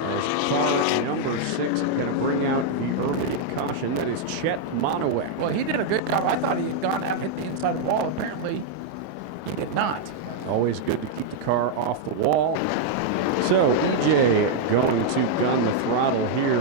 As car number 6 is going to bring out the early caution. That is Chet Monowek. Well, he did a good job. I thought he had gone out and hit the inside wall. Apparently, he did not. Always good to keep the car off the wall. So EJ going to gun the throttle here,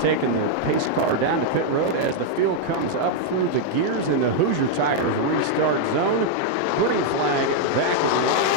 taking the pace car down to pit road as the field comes up through the gears in the Hoosier Tigers restart zone. Green flag back in the line.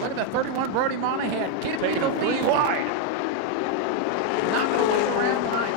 Look at the 31 Brody Monahan. Give me the lead. Wide. Not going around line.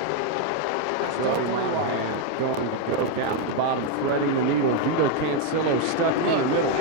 Brody Monahan going to go down to the bottom, threading the needle. Vito Cancillo stuck in the middle.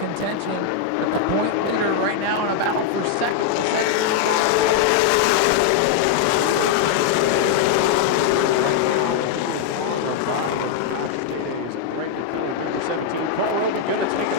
Contention, but the point leader right now in a battle for second. Number 17, Cole Roby going to take a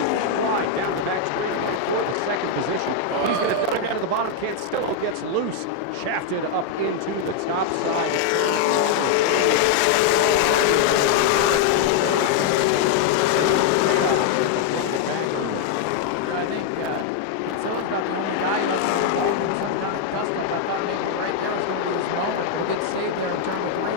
ride down the back street for the second position. He's going to dive down to the bottom. Cancillo gets loose, shafted up into the top side.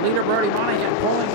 Leader Brody Monahan pulling.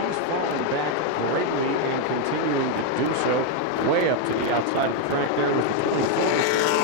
He's falling back greatly and continuing to do so way up to the outside of the track there with the 24.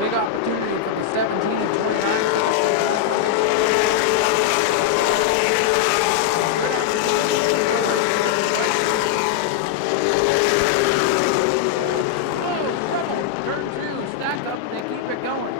Big opportunity for the 17 and 29. Oh, turn 2, stack up, and they keep it going.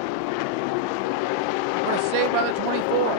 We're saved by the 24.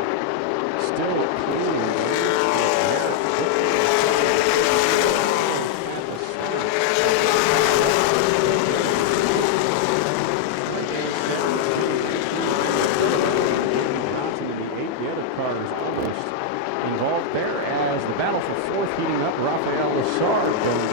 Still clean. There as the battle for fourth heating up. Rafael Lassard going to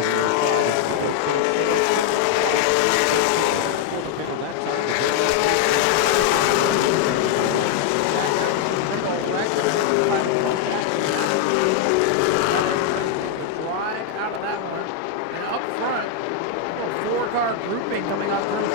drive out of that one. And up front, a 4-car grouping coming up through.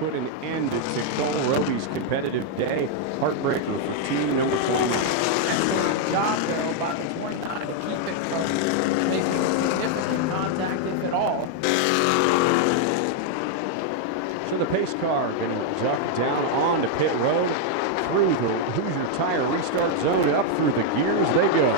put an end to Cole Roby's competitive day. Heartbreaker for team number 29. Excellent job, though, by the 29 to keep it from making significant contact, if at all. So the pace car going to duck down onto pit road through the Hoosier Tire restart zone, up through the gears they go.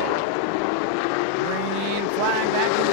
Green flag back in the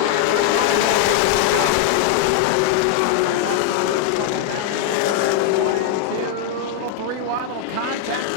three wide little contact.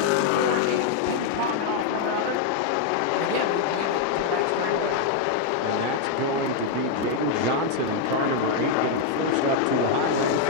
And that's going to be Jaden Johnson in car number 8 getting forced up to the high ground.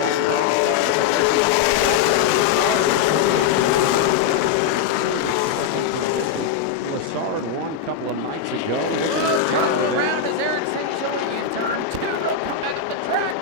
Couple of nights ago. Turn around as Eric St. Joe turn 2 to come back up the track.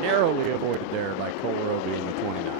Narrowly avoided there by Cole Roby in the 29.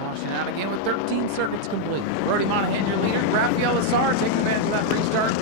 Caution out again with 13 circuits complete. Brody Monahan, your leader. Raphael Lazar taking advantage of that restart.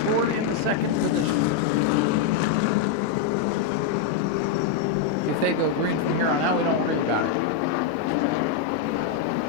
Scored in the second position. If they go green from here on out, we don't worry about it.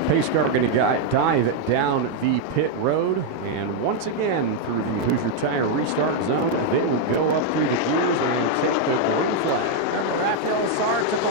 Pace car going to dive down the pit road, and once again through the Hoosier Tire restart zone, they will go up through the gears and take the green flag. Remember, Raphael Lazar took a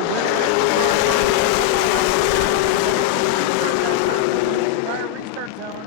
restart zone,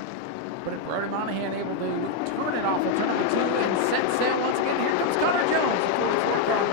but Brody Monahan able to turn it off and turn number 2 and set sail once again. Here comes Connor Jones, the 44 car.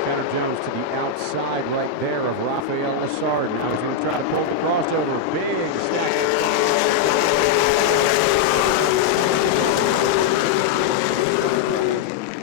Connor Jones to the outside right there of Raphael Lassard. Now he's going to try to pull the crossover. Big stack.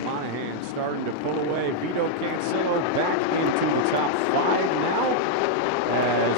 Monahan starting to pull away. Vito Cancelo back into the top 5 now, as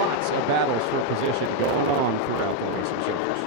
lots of battles for position going on throughout the racing circuits.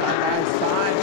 Side by side.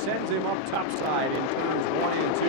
Sends him up topside in turns 1 and 2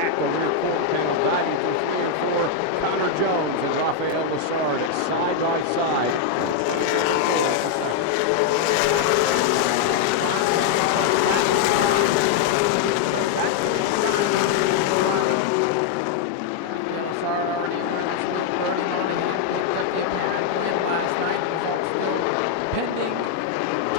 at the rear quarter panel, diving through 3 and 4. Connor Jones and Raphael Lassard side by side.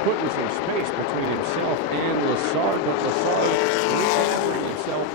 Putting some space between himself and Lassard, but Lassard re-gathering himself.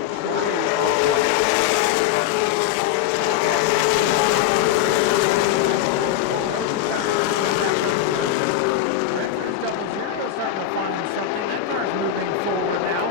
Starting to find something. That car's moving forward now.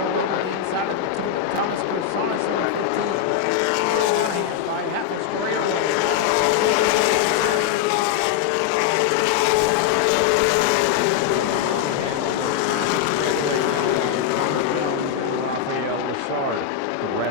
Over on the inside of the two. Thomas Grisons by half a straight away.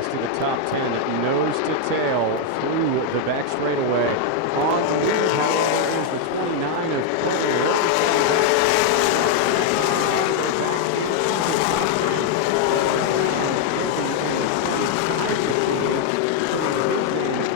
To the top 10, nose to tail through the back straightaway. On the lead, however, is the 29 of Clyde.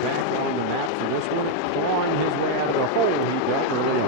Back on the map for this one, clawing his way out of the hole he dug early on.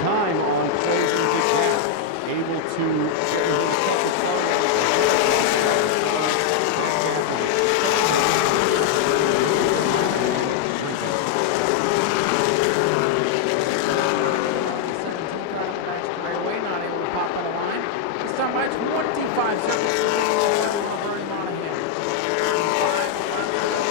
Time on closing the gap, able to get a couple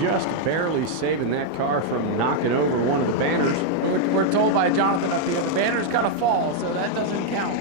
Just barely saving that car from knocking over one of the banners. We're told by Jonathan up here, the banner's got to fall, so that doesn't count.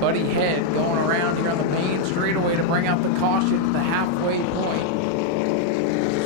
Buddy Head going around here on the main straightaway to bring out the caution at the halfway point.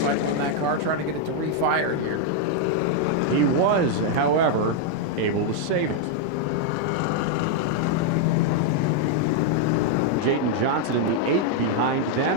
Cycling that car, trying to get it to refire here. He was, however, able to save it. Jaden Johnson in the 8 behind them.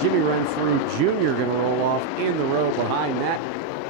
Jimmy Renfrew Jr. going to roll off in the row behind that.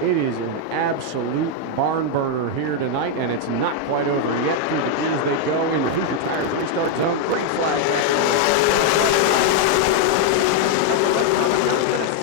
It is an absolute barn burner here tonight, and it's not quite over yet. Through the gears they go in the Couture Tires restart zone. Green flag.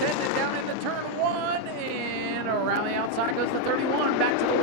Send it down into turn 1, and around the outside goes the 31, back to the lead.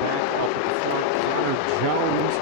Back up at the front. Connor Jones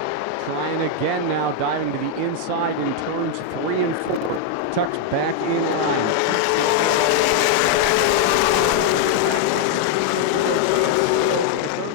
trying again now, diving to the inside in turns 3 and 4. Tucks back in line.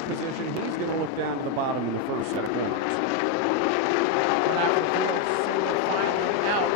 Position, he's going to look down to the bottom in the first set of corners. Out.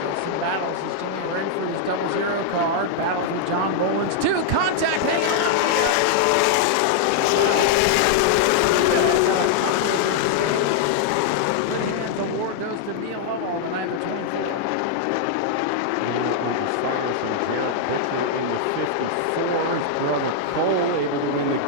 There's some battles as Jimmy Renfrew's 00 car. Battle with John Boland's 2. Contact, hang on.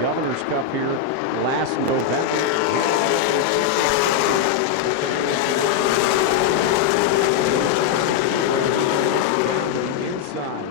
Governor's Cup here last November. Inside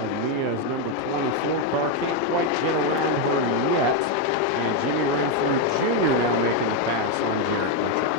of Mia's number 24 car, can't quite get around her yet. And Jimmy Renfrew Jr. now making the pass on Jarrett Mitchell.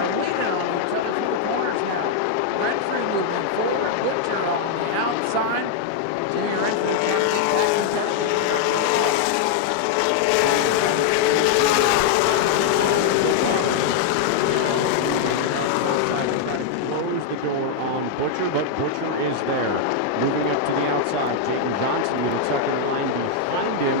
But Butcher is there. Moving up to the outside. Jayden Johnson with a tucker line behind him,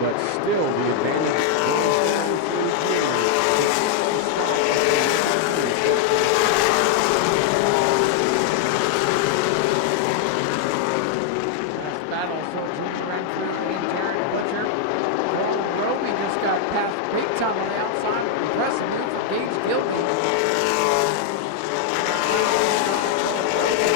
but still the advantage. Battle, so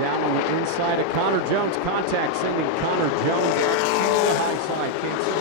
down on the inside of Connor Jones. Contact sending Connor Jones to the high side. Can't see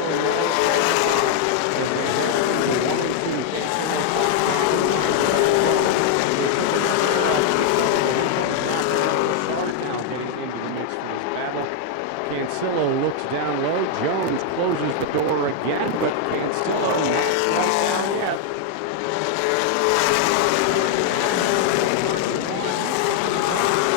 Cancillo looks down low. Jones closes the door again, but Cancillo not right down yet.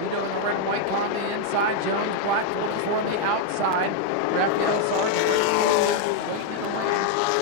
Vito in the red and white on the inside. Jones black for the outside. Raphael Sargent waiting in the wings.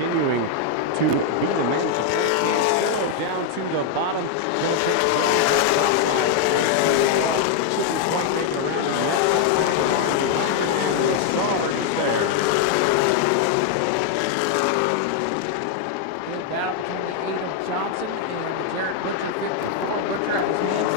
Continuing to be the man to down to the bottom. Good battle between the 8 of Johnson and the Jared Butcher 54. Butcher at his hands.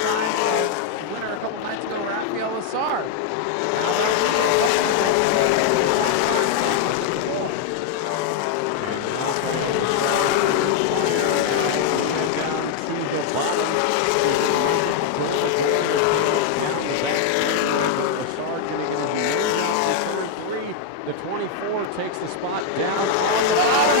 takes the spot down on the bottom.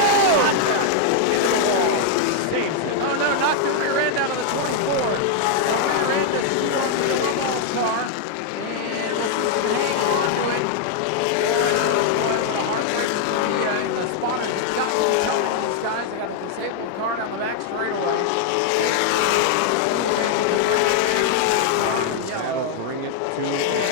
Oh no, knocked the rear end out of the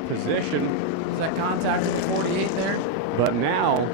position. Is that contact with the 48 there? But now,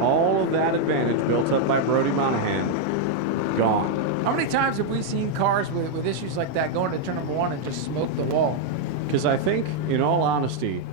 all of that advantage built up by Brody Monahan, gone. How many times have we seen cars with issues like that go into turn number 1 and just smoke the wall? Because I think, in all honesty,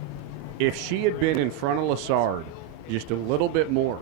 if she had been in front of Lassard just a little bit more,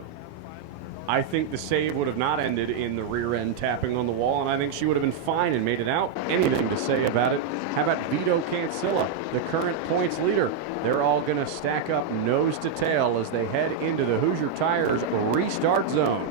I think the save would have not ended in the rear end tapping on the wall, and I think she would have been fine and made it out. Anything to say about it? How about Vito Cancilla, the current points leader? They're all going to stack up nose to tail as they head into the Hoosier Tires restart zone.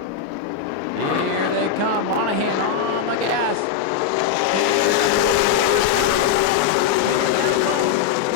Here they come. Monahan on the gas.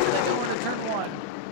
They go into turn 1.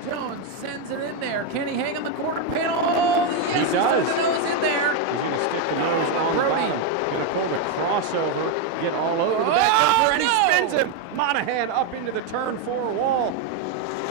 Jones sends it in there. Can he hang on the quarter panel? Oh, yes, he does. He's got the nose in there. He's going to stick the nose on the Brody. bottom. Going to pull the crossover, get all over the back bumper, and he spins him. Monahan up into the turn 4 wall.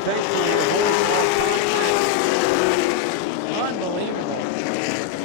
Thankfully, unbelievable.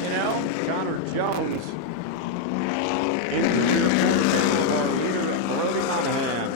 You know, Connor Jones into the rear corner of our leader, Brody Monahan.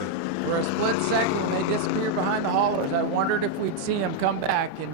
For a split second, when they disappeared behind the haulers, I wondered if we'd see him come back, and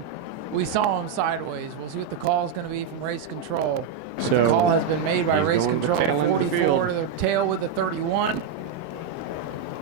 we saw him sideways. We'll see what the call is going to be from race control. So the call has been made by he's race going to the control. tail end of the 44 field. to the tail with the 31.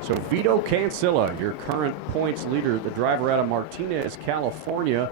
So Vito Cancilla, your current points leader, the driver out of Martinez, California,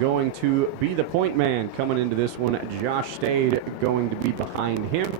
going to be the point man coming into this one. Josh Stade going to be behind him.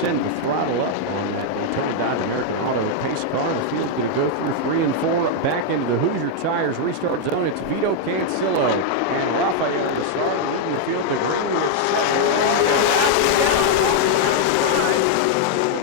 Send the throttle up on that Tony Dodge American Auto pace car. The field's going to go through 3 and 4 back into the Hoosier Tires restart zone. It's Vito Cancillo and Rafael Lassard leading the field to green with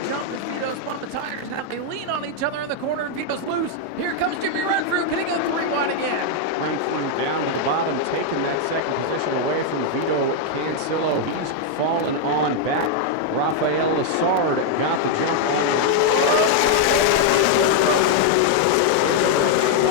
7. Vito's spun the tires. Now they lean on each other in the corner, and Vito's loose. Here comes Jimmy Renfrew. Can he go 3 wide again? Renfrew down to the bottom, taking that second position away from Vito Cancillo. He's fallen on back. Rafael Lassard got the jump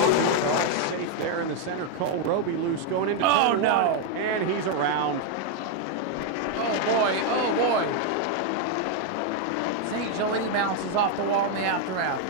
on safe there in the center. Cole Roby loose going into turn 1, and he's around. Oh boy, oh boy. St. Gelée bounces off the wall in the aftermath.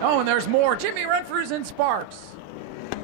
Oh, and there's more. Jimmy Renfrew's in sparks.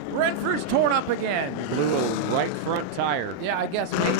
Renfrew's torn up again. Blew a right front tire. Yeah, I guess maybe.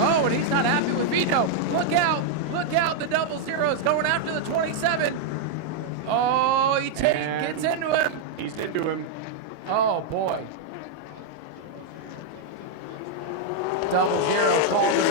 Oh, and he's not happy with Vito. Look out, the 00 is going after the 27. Oh, he gets into him. He's into him. Oh, boy. 00 called to the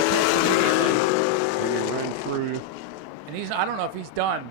Renfrew. And I don't know if he's done.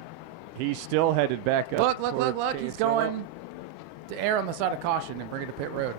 He's still headed back up. Look. He's going to err on the side of caution and bring it to pit road.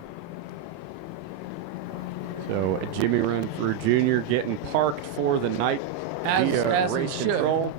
So Jimmy Renfrew Jr. getting parked for the night via race control.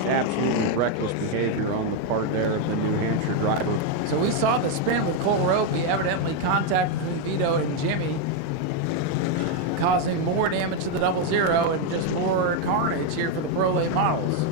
Absolutely reckless behavior on the part there of the New Hampshire driver. So we saw the spin with Cole Roby, evidently contact between Vito and Jimmy, causing more damage to the 00 and just more carnage here for the Pro Late models.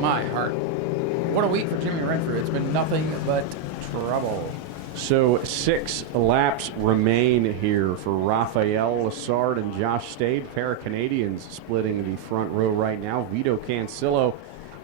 My heart. What a week for Jimmy Renfrew. It's been nothing but trouble. So 6 laps remain here for Rafael Lassard and Josh Stade, pair of Canadians splitting the front row right now. Vito Cancillo,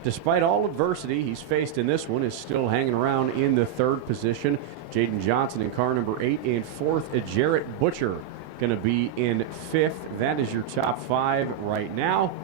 despite all adversity he's faced in this one, is still hanging around in the 3rd position. Jaden Johnson in car number 8 and 4th. Jarrett Butcher going to be in 5th. That is your top 5 right now.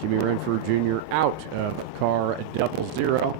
Jimmy Renfrew Jr. out of car 00.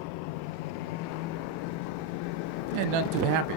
And none too happy.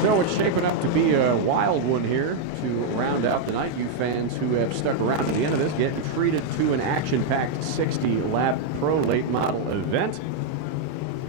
So it's shaping up to be a wild one here to round out the night. You fans who have stuck around to the end of this getting treated to an action-packed 60-lap Pro Late Model event.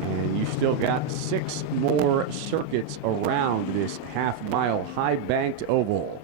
And you still got 6 more circuits around this half-mile high-banked oval.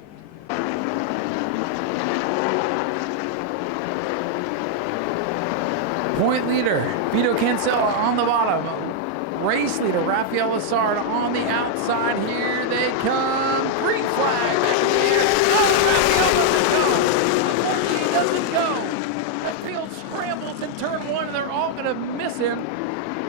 Point leader, Vito Cancilla on the bottom. Race leader, Rafael Lassard on the outside. Here they come. Green flag. He doesn't go. The field scrambles in turn 1, and they're all going to miss him.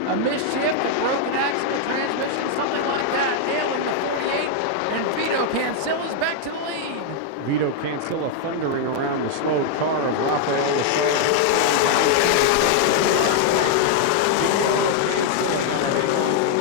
A misshift, a broken axle, a transmission, something like that. Nailing the 48, and Vito Cancilla's back to the lead. Vito Cancilla thundering around the slowed car of Rafael Lasar.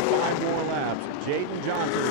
5 more laps. Jaden Johnson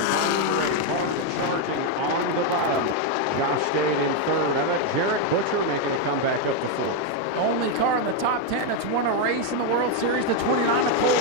charging on the bottom. Josh stayed in third. How about Jarrett Butcher making a comeback up to fourth? Only car in the top 10 that's won a race in the World Series, the 29 of Cole Road.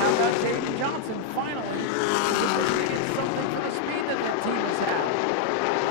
How about Jaden Johnson finally getting something for the speed that the team has had?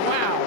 Wow.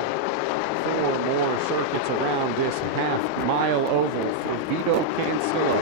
4 more circuits around this half-mile oval for Vito Cancilla.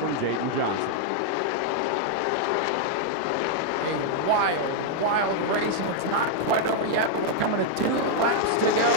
From Jaden Johnson. A wild race, and it's not quite over yet, but we're coming to 2 laps to go.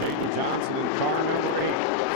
Jaden Johnson in car number 8,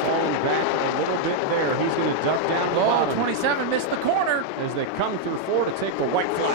falling back a little bit there. He's going to duck down the bottom. 27 missed the corner. As they come through 4 to take the white flag.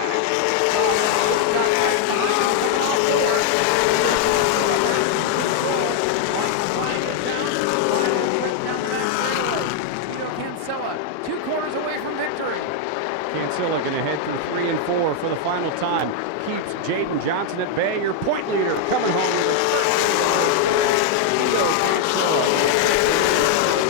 Cancilla going to head through 3 and 4 for the final time. Keeps Jaden Johnson at bay. Your point leader coming home with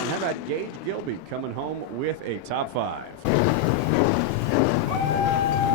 and how about Gage Gilby coming home with a top 5?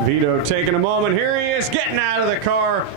Vito taking a moment. Here he is getting out of the car.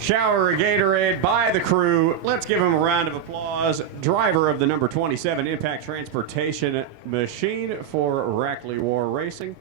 Shower of Gatorade by the crew. Let's give him a round of applause. Driver of the number 27 Impact Transportation machine for Rackley War Racing.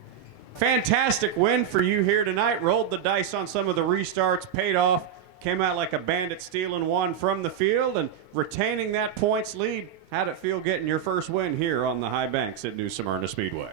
Fantastic win for you here tonight. Rolled the dice on some of the restarts, paid off. Came out like a bandit stealing one from the field and retaining that points lead. How'd it feel getting your first win here on the high banks at New Smyrna Speedway?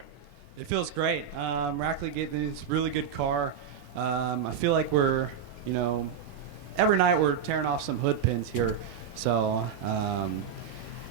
It feels great. Rackley gave me this really good car. I feel like we're, every night we're tearing off some hood pins here. So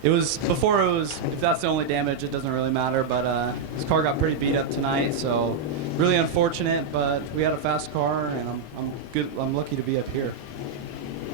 it was, before it was, if that's the only damage, it doesn't really matter. But this car got pretty beat up tonight. So really unfortunate, but we had a fast car and I'm good. I'm lucky to be up here.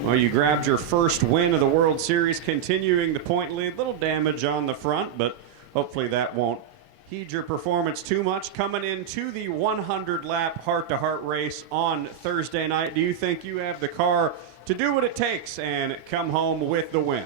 Well, you grabbed your first win of the World Series, continuing the point lead. Little damage on the front, but hopefully that won't heed your performance too much. Coming into the 100-lap heart-to-heart race on Thursday night, do you think you have the car to do what it takes and come home with the win?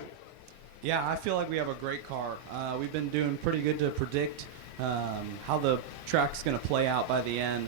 Yeah, I feel like we have a great car. We've been doing pretty good to predict how the track's going to play out by the end.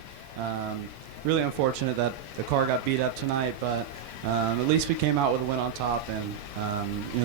Really unfortunate that the car got beat up tonight, but at least we came out with a win on top, and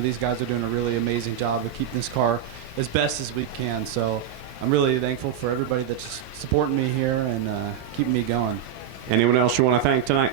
these guys are doing a really amazing job of keeping this car as best as we can. So I'm really thankful for everybody that's supporting me here and keeping me going. Anyone else you want to thank tonight?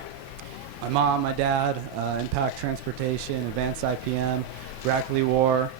My mom, my dad, Impact Transportation, Advanced IPM, Rackley War,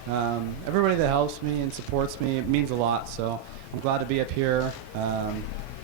everybody that helps me and supports me. It means a lot, so I'm glad to be up here. I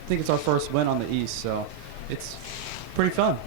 think it's our first win on the East, so it's pretty fun.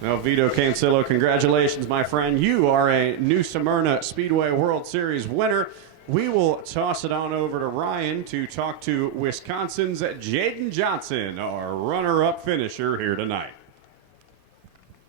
Well, Vito Cancilla, congratulations, my friend. You are a New Smyrna Speedway World Series winner. We will toss it on over to Ryan to talk to Wisconsin's Jaden Johnson, our runner-up finisher here tonight.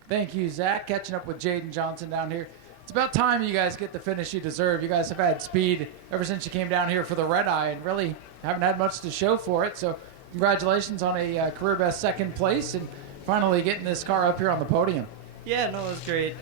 Thank you, Zach. Catching up with Jaden Johnson down here. It's about time you guys get the finish you deserve. You guys have had speed ever since you came down here for the red eye and really haven't had much to show for it. So congratulations on a career best second place and finally getting this car up here on the podium. Yeah, no, it was great.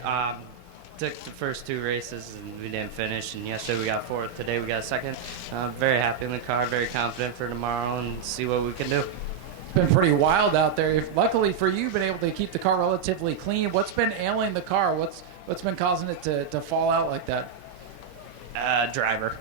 Took the first 2 races and we didn't finish, and yesterday we got 4th. Today we got a 2nd. Very happy in the car, very confident for tomorrow and see what we can do. It's been pretty wild out there. Luckily for you, you've been able to keep the car relatively clean. What's been ailing the car? What's been causing it to fall out like that? Driver.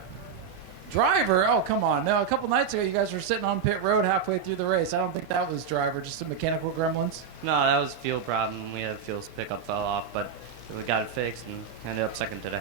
Driver? Oh, come on. No, a couple nights ago, you guys were sitting on pit road halfway through the race. I don't think that was driver, just some mechanical gremlins. No, that was a fuel problem. We had a fuel pickup fell off, but we got it fixed and ended up 2nd today.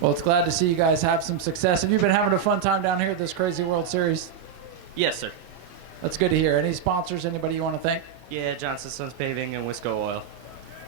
Well, it's glad to see you guys have some success. Have you been having a fun time down here at this crazy World Series? Yes, sir. That's good to hear. Any sponsors, anybody you want to thank? Yeah, Johnson Sons Paving and Wisco Oil.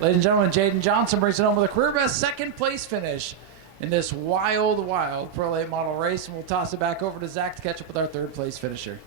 Ladies and gentlemen, Jaden Johnson brings it home with a career best second place finish in this wild Pro Late Model race, and we'll toss it back over to Zach to catch up with our third place finisher.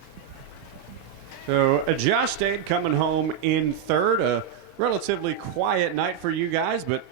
So Josh Stade coming home in third. A relatively quiet night for you guys, but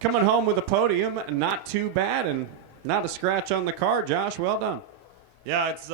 coming home with a podium, not too bad, and not a scratch on the car. Josh, well done. Yeah, it's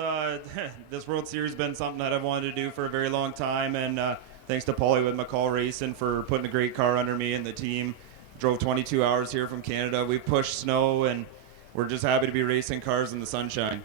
this World Series has been something that I've wanted to do for a very long time, and thanks to Paulie with McCall Racing for putting a great car under me and the team. Drove 22 hours here from Canada. We've pushed snow, and we're just happy to be racing cars in the sunshine.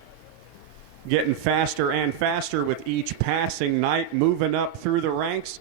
Getting faster and faster with each passing night, moving up through the ranks.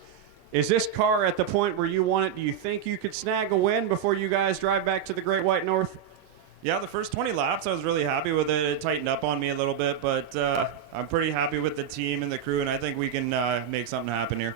Is this car at the point where you want it? Do you think you could snag a win before you guys drive back to the Great White North? Yeah, the first 20 laps, I was really happy with it. It tightened up on me a little bit, but I'm pretty happy with the team and the crew, and I think we can make something happen here.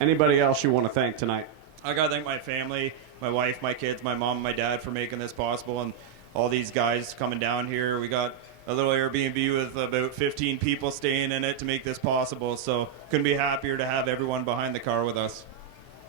Anybody else you want to thank tonight? I got to thank my family, my wife, my kids, my mom, and my dad for making this possible, and all these guys coming down here. We got a little Airbnb with about 15 people staying in it to make this possible, so couldn't be happier to have everyone behind the car with us.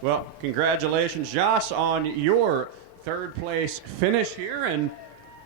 Well, congratulations, Josh, on your third place finish here, and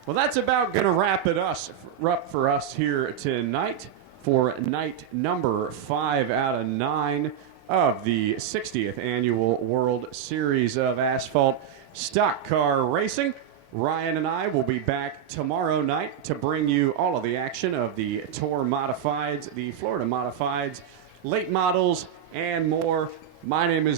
well, that's about going to wrap it up for us here tonight for night number 5 out of 9 of the 60th Annual World Series of Asphalt Stock Car Racing. Ryan and I will be back tomorrow night to bring you all of the action of the Tour Modifieds, the Florida Modifieds, late models, and more. My name is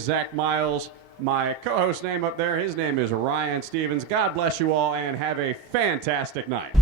Zach Miles. My co-host name up there, his name is Ryan Stevens. God bless you all and have a fantastic night.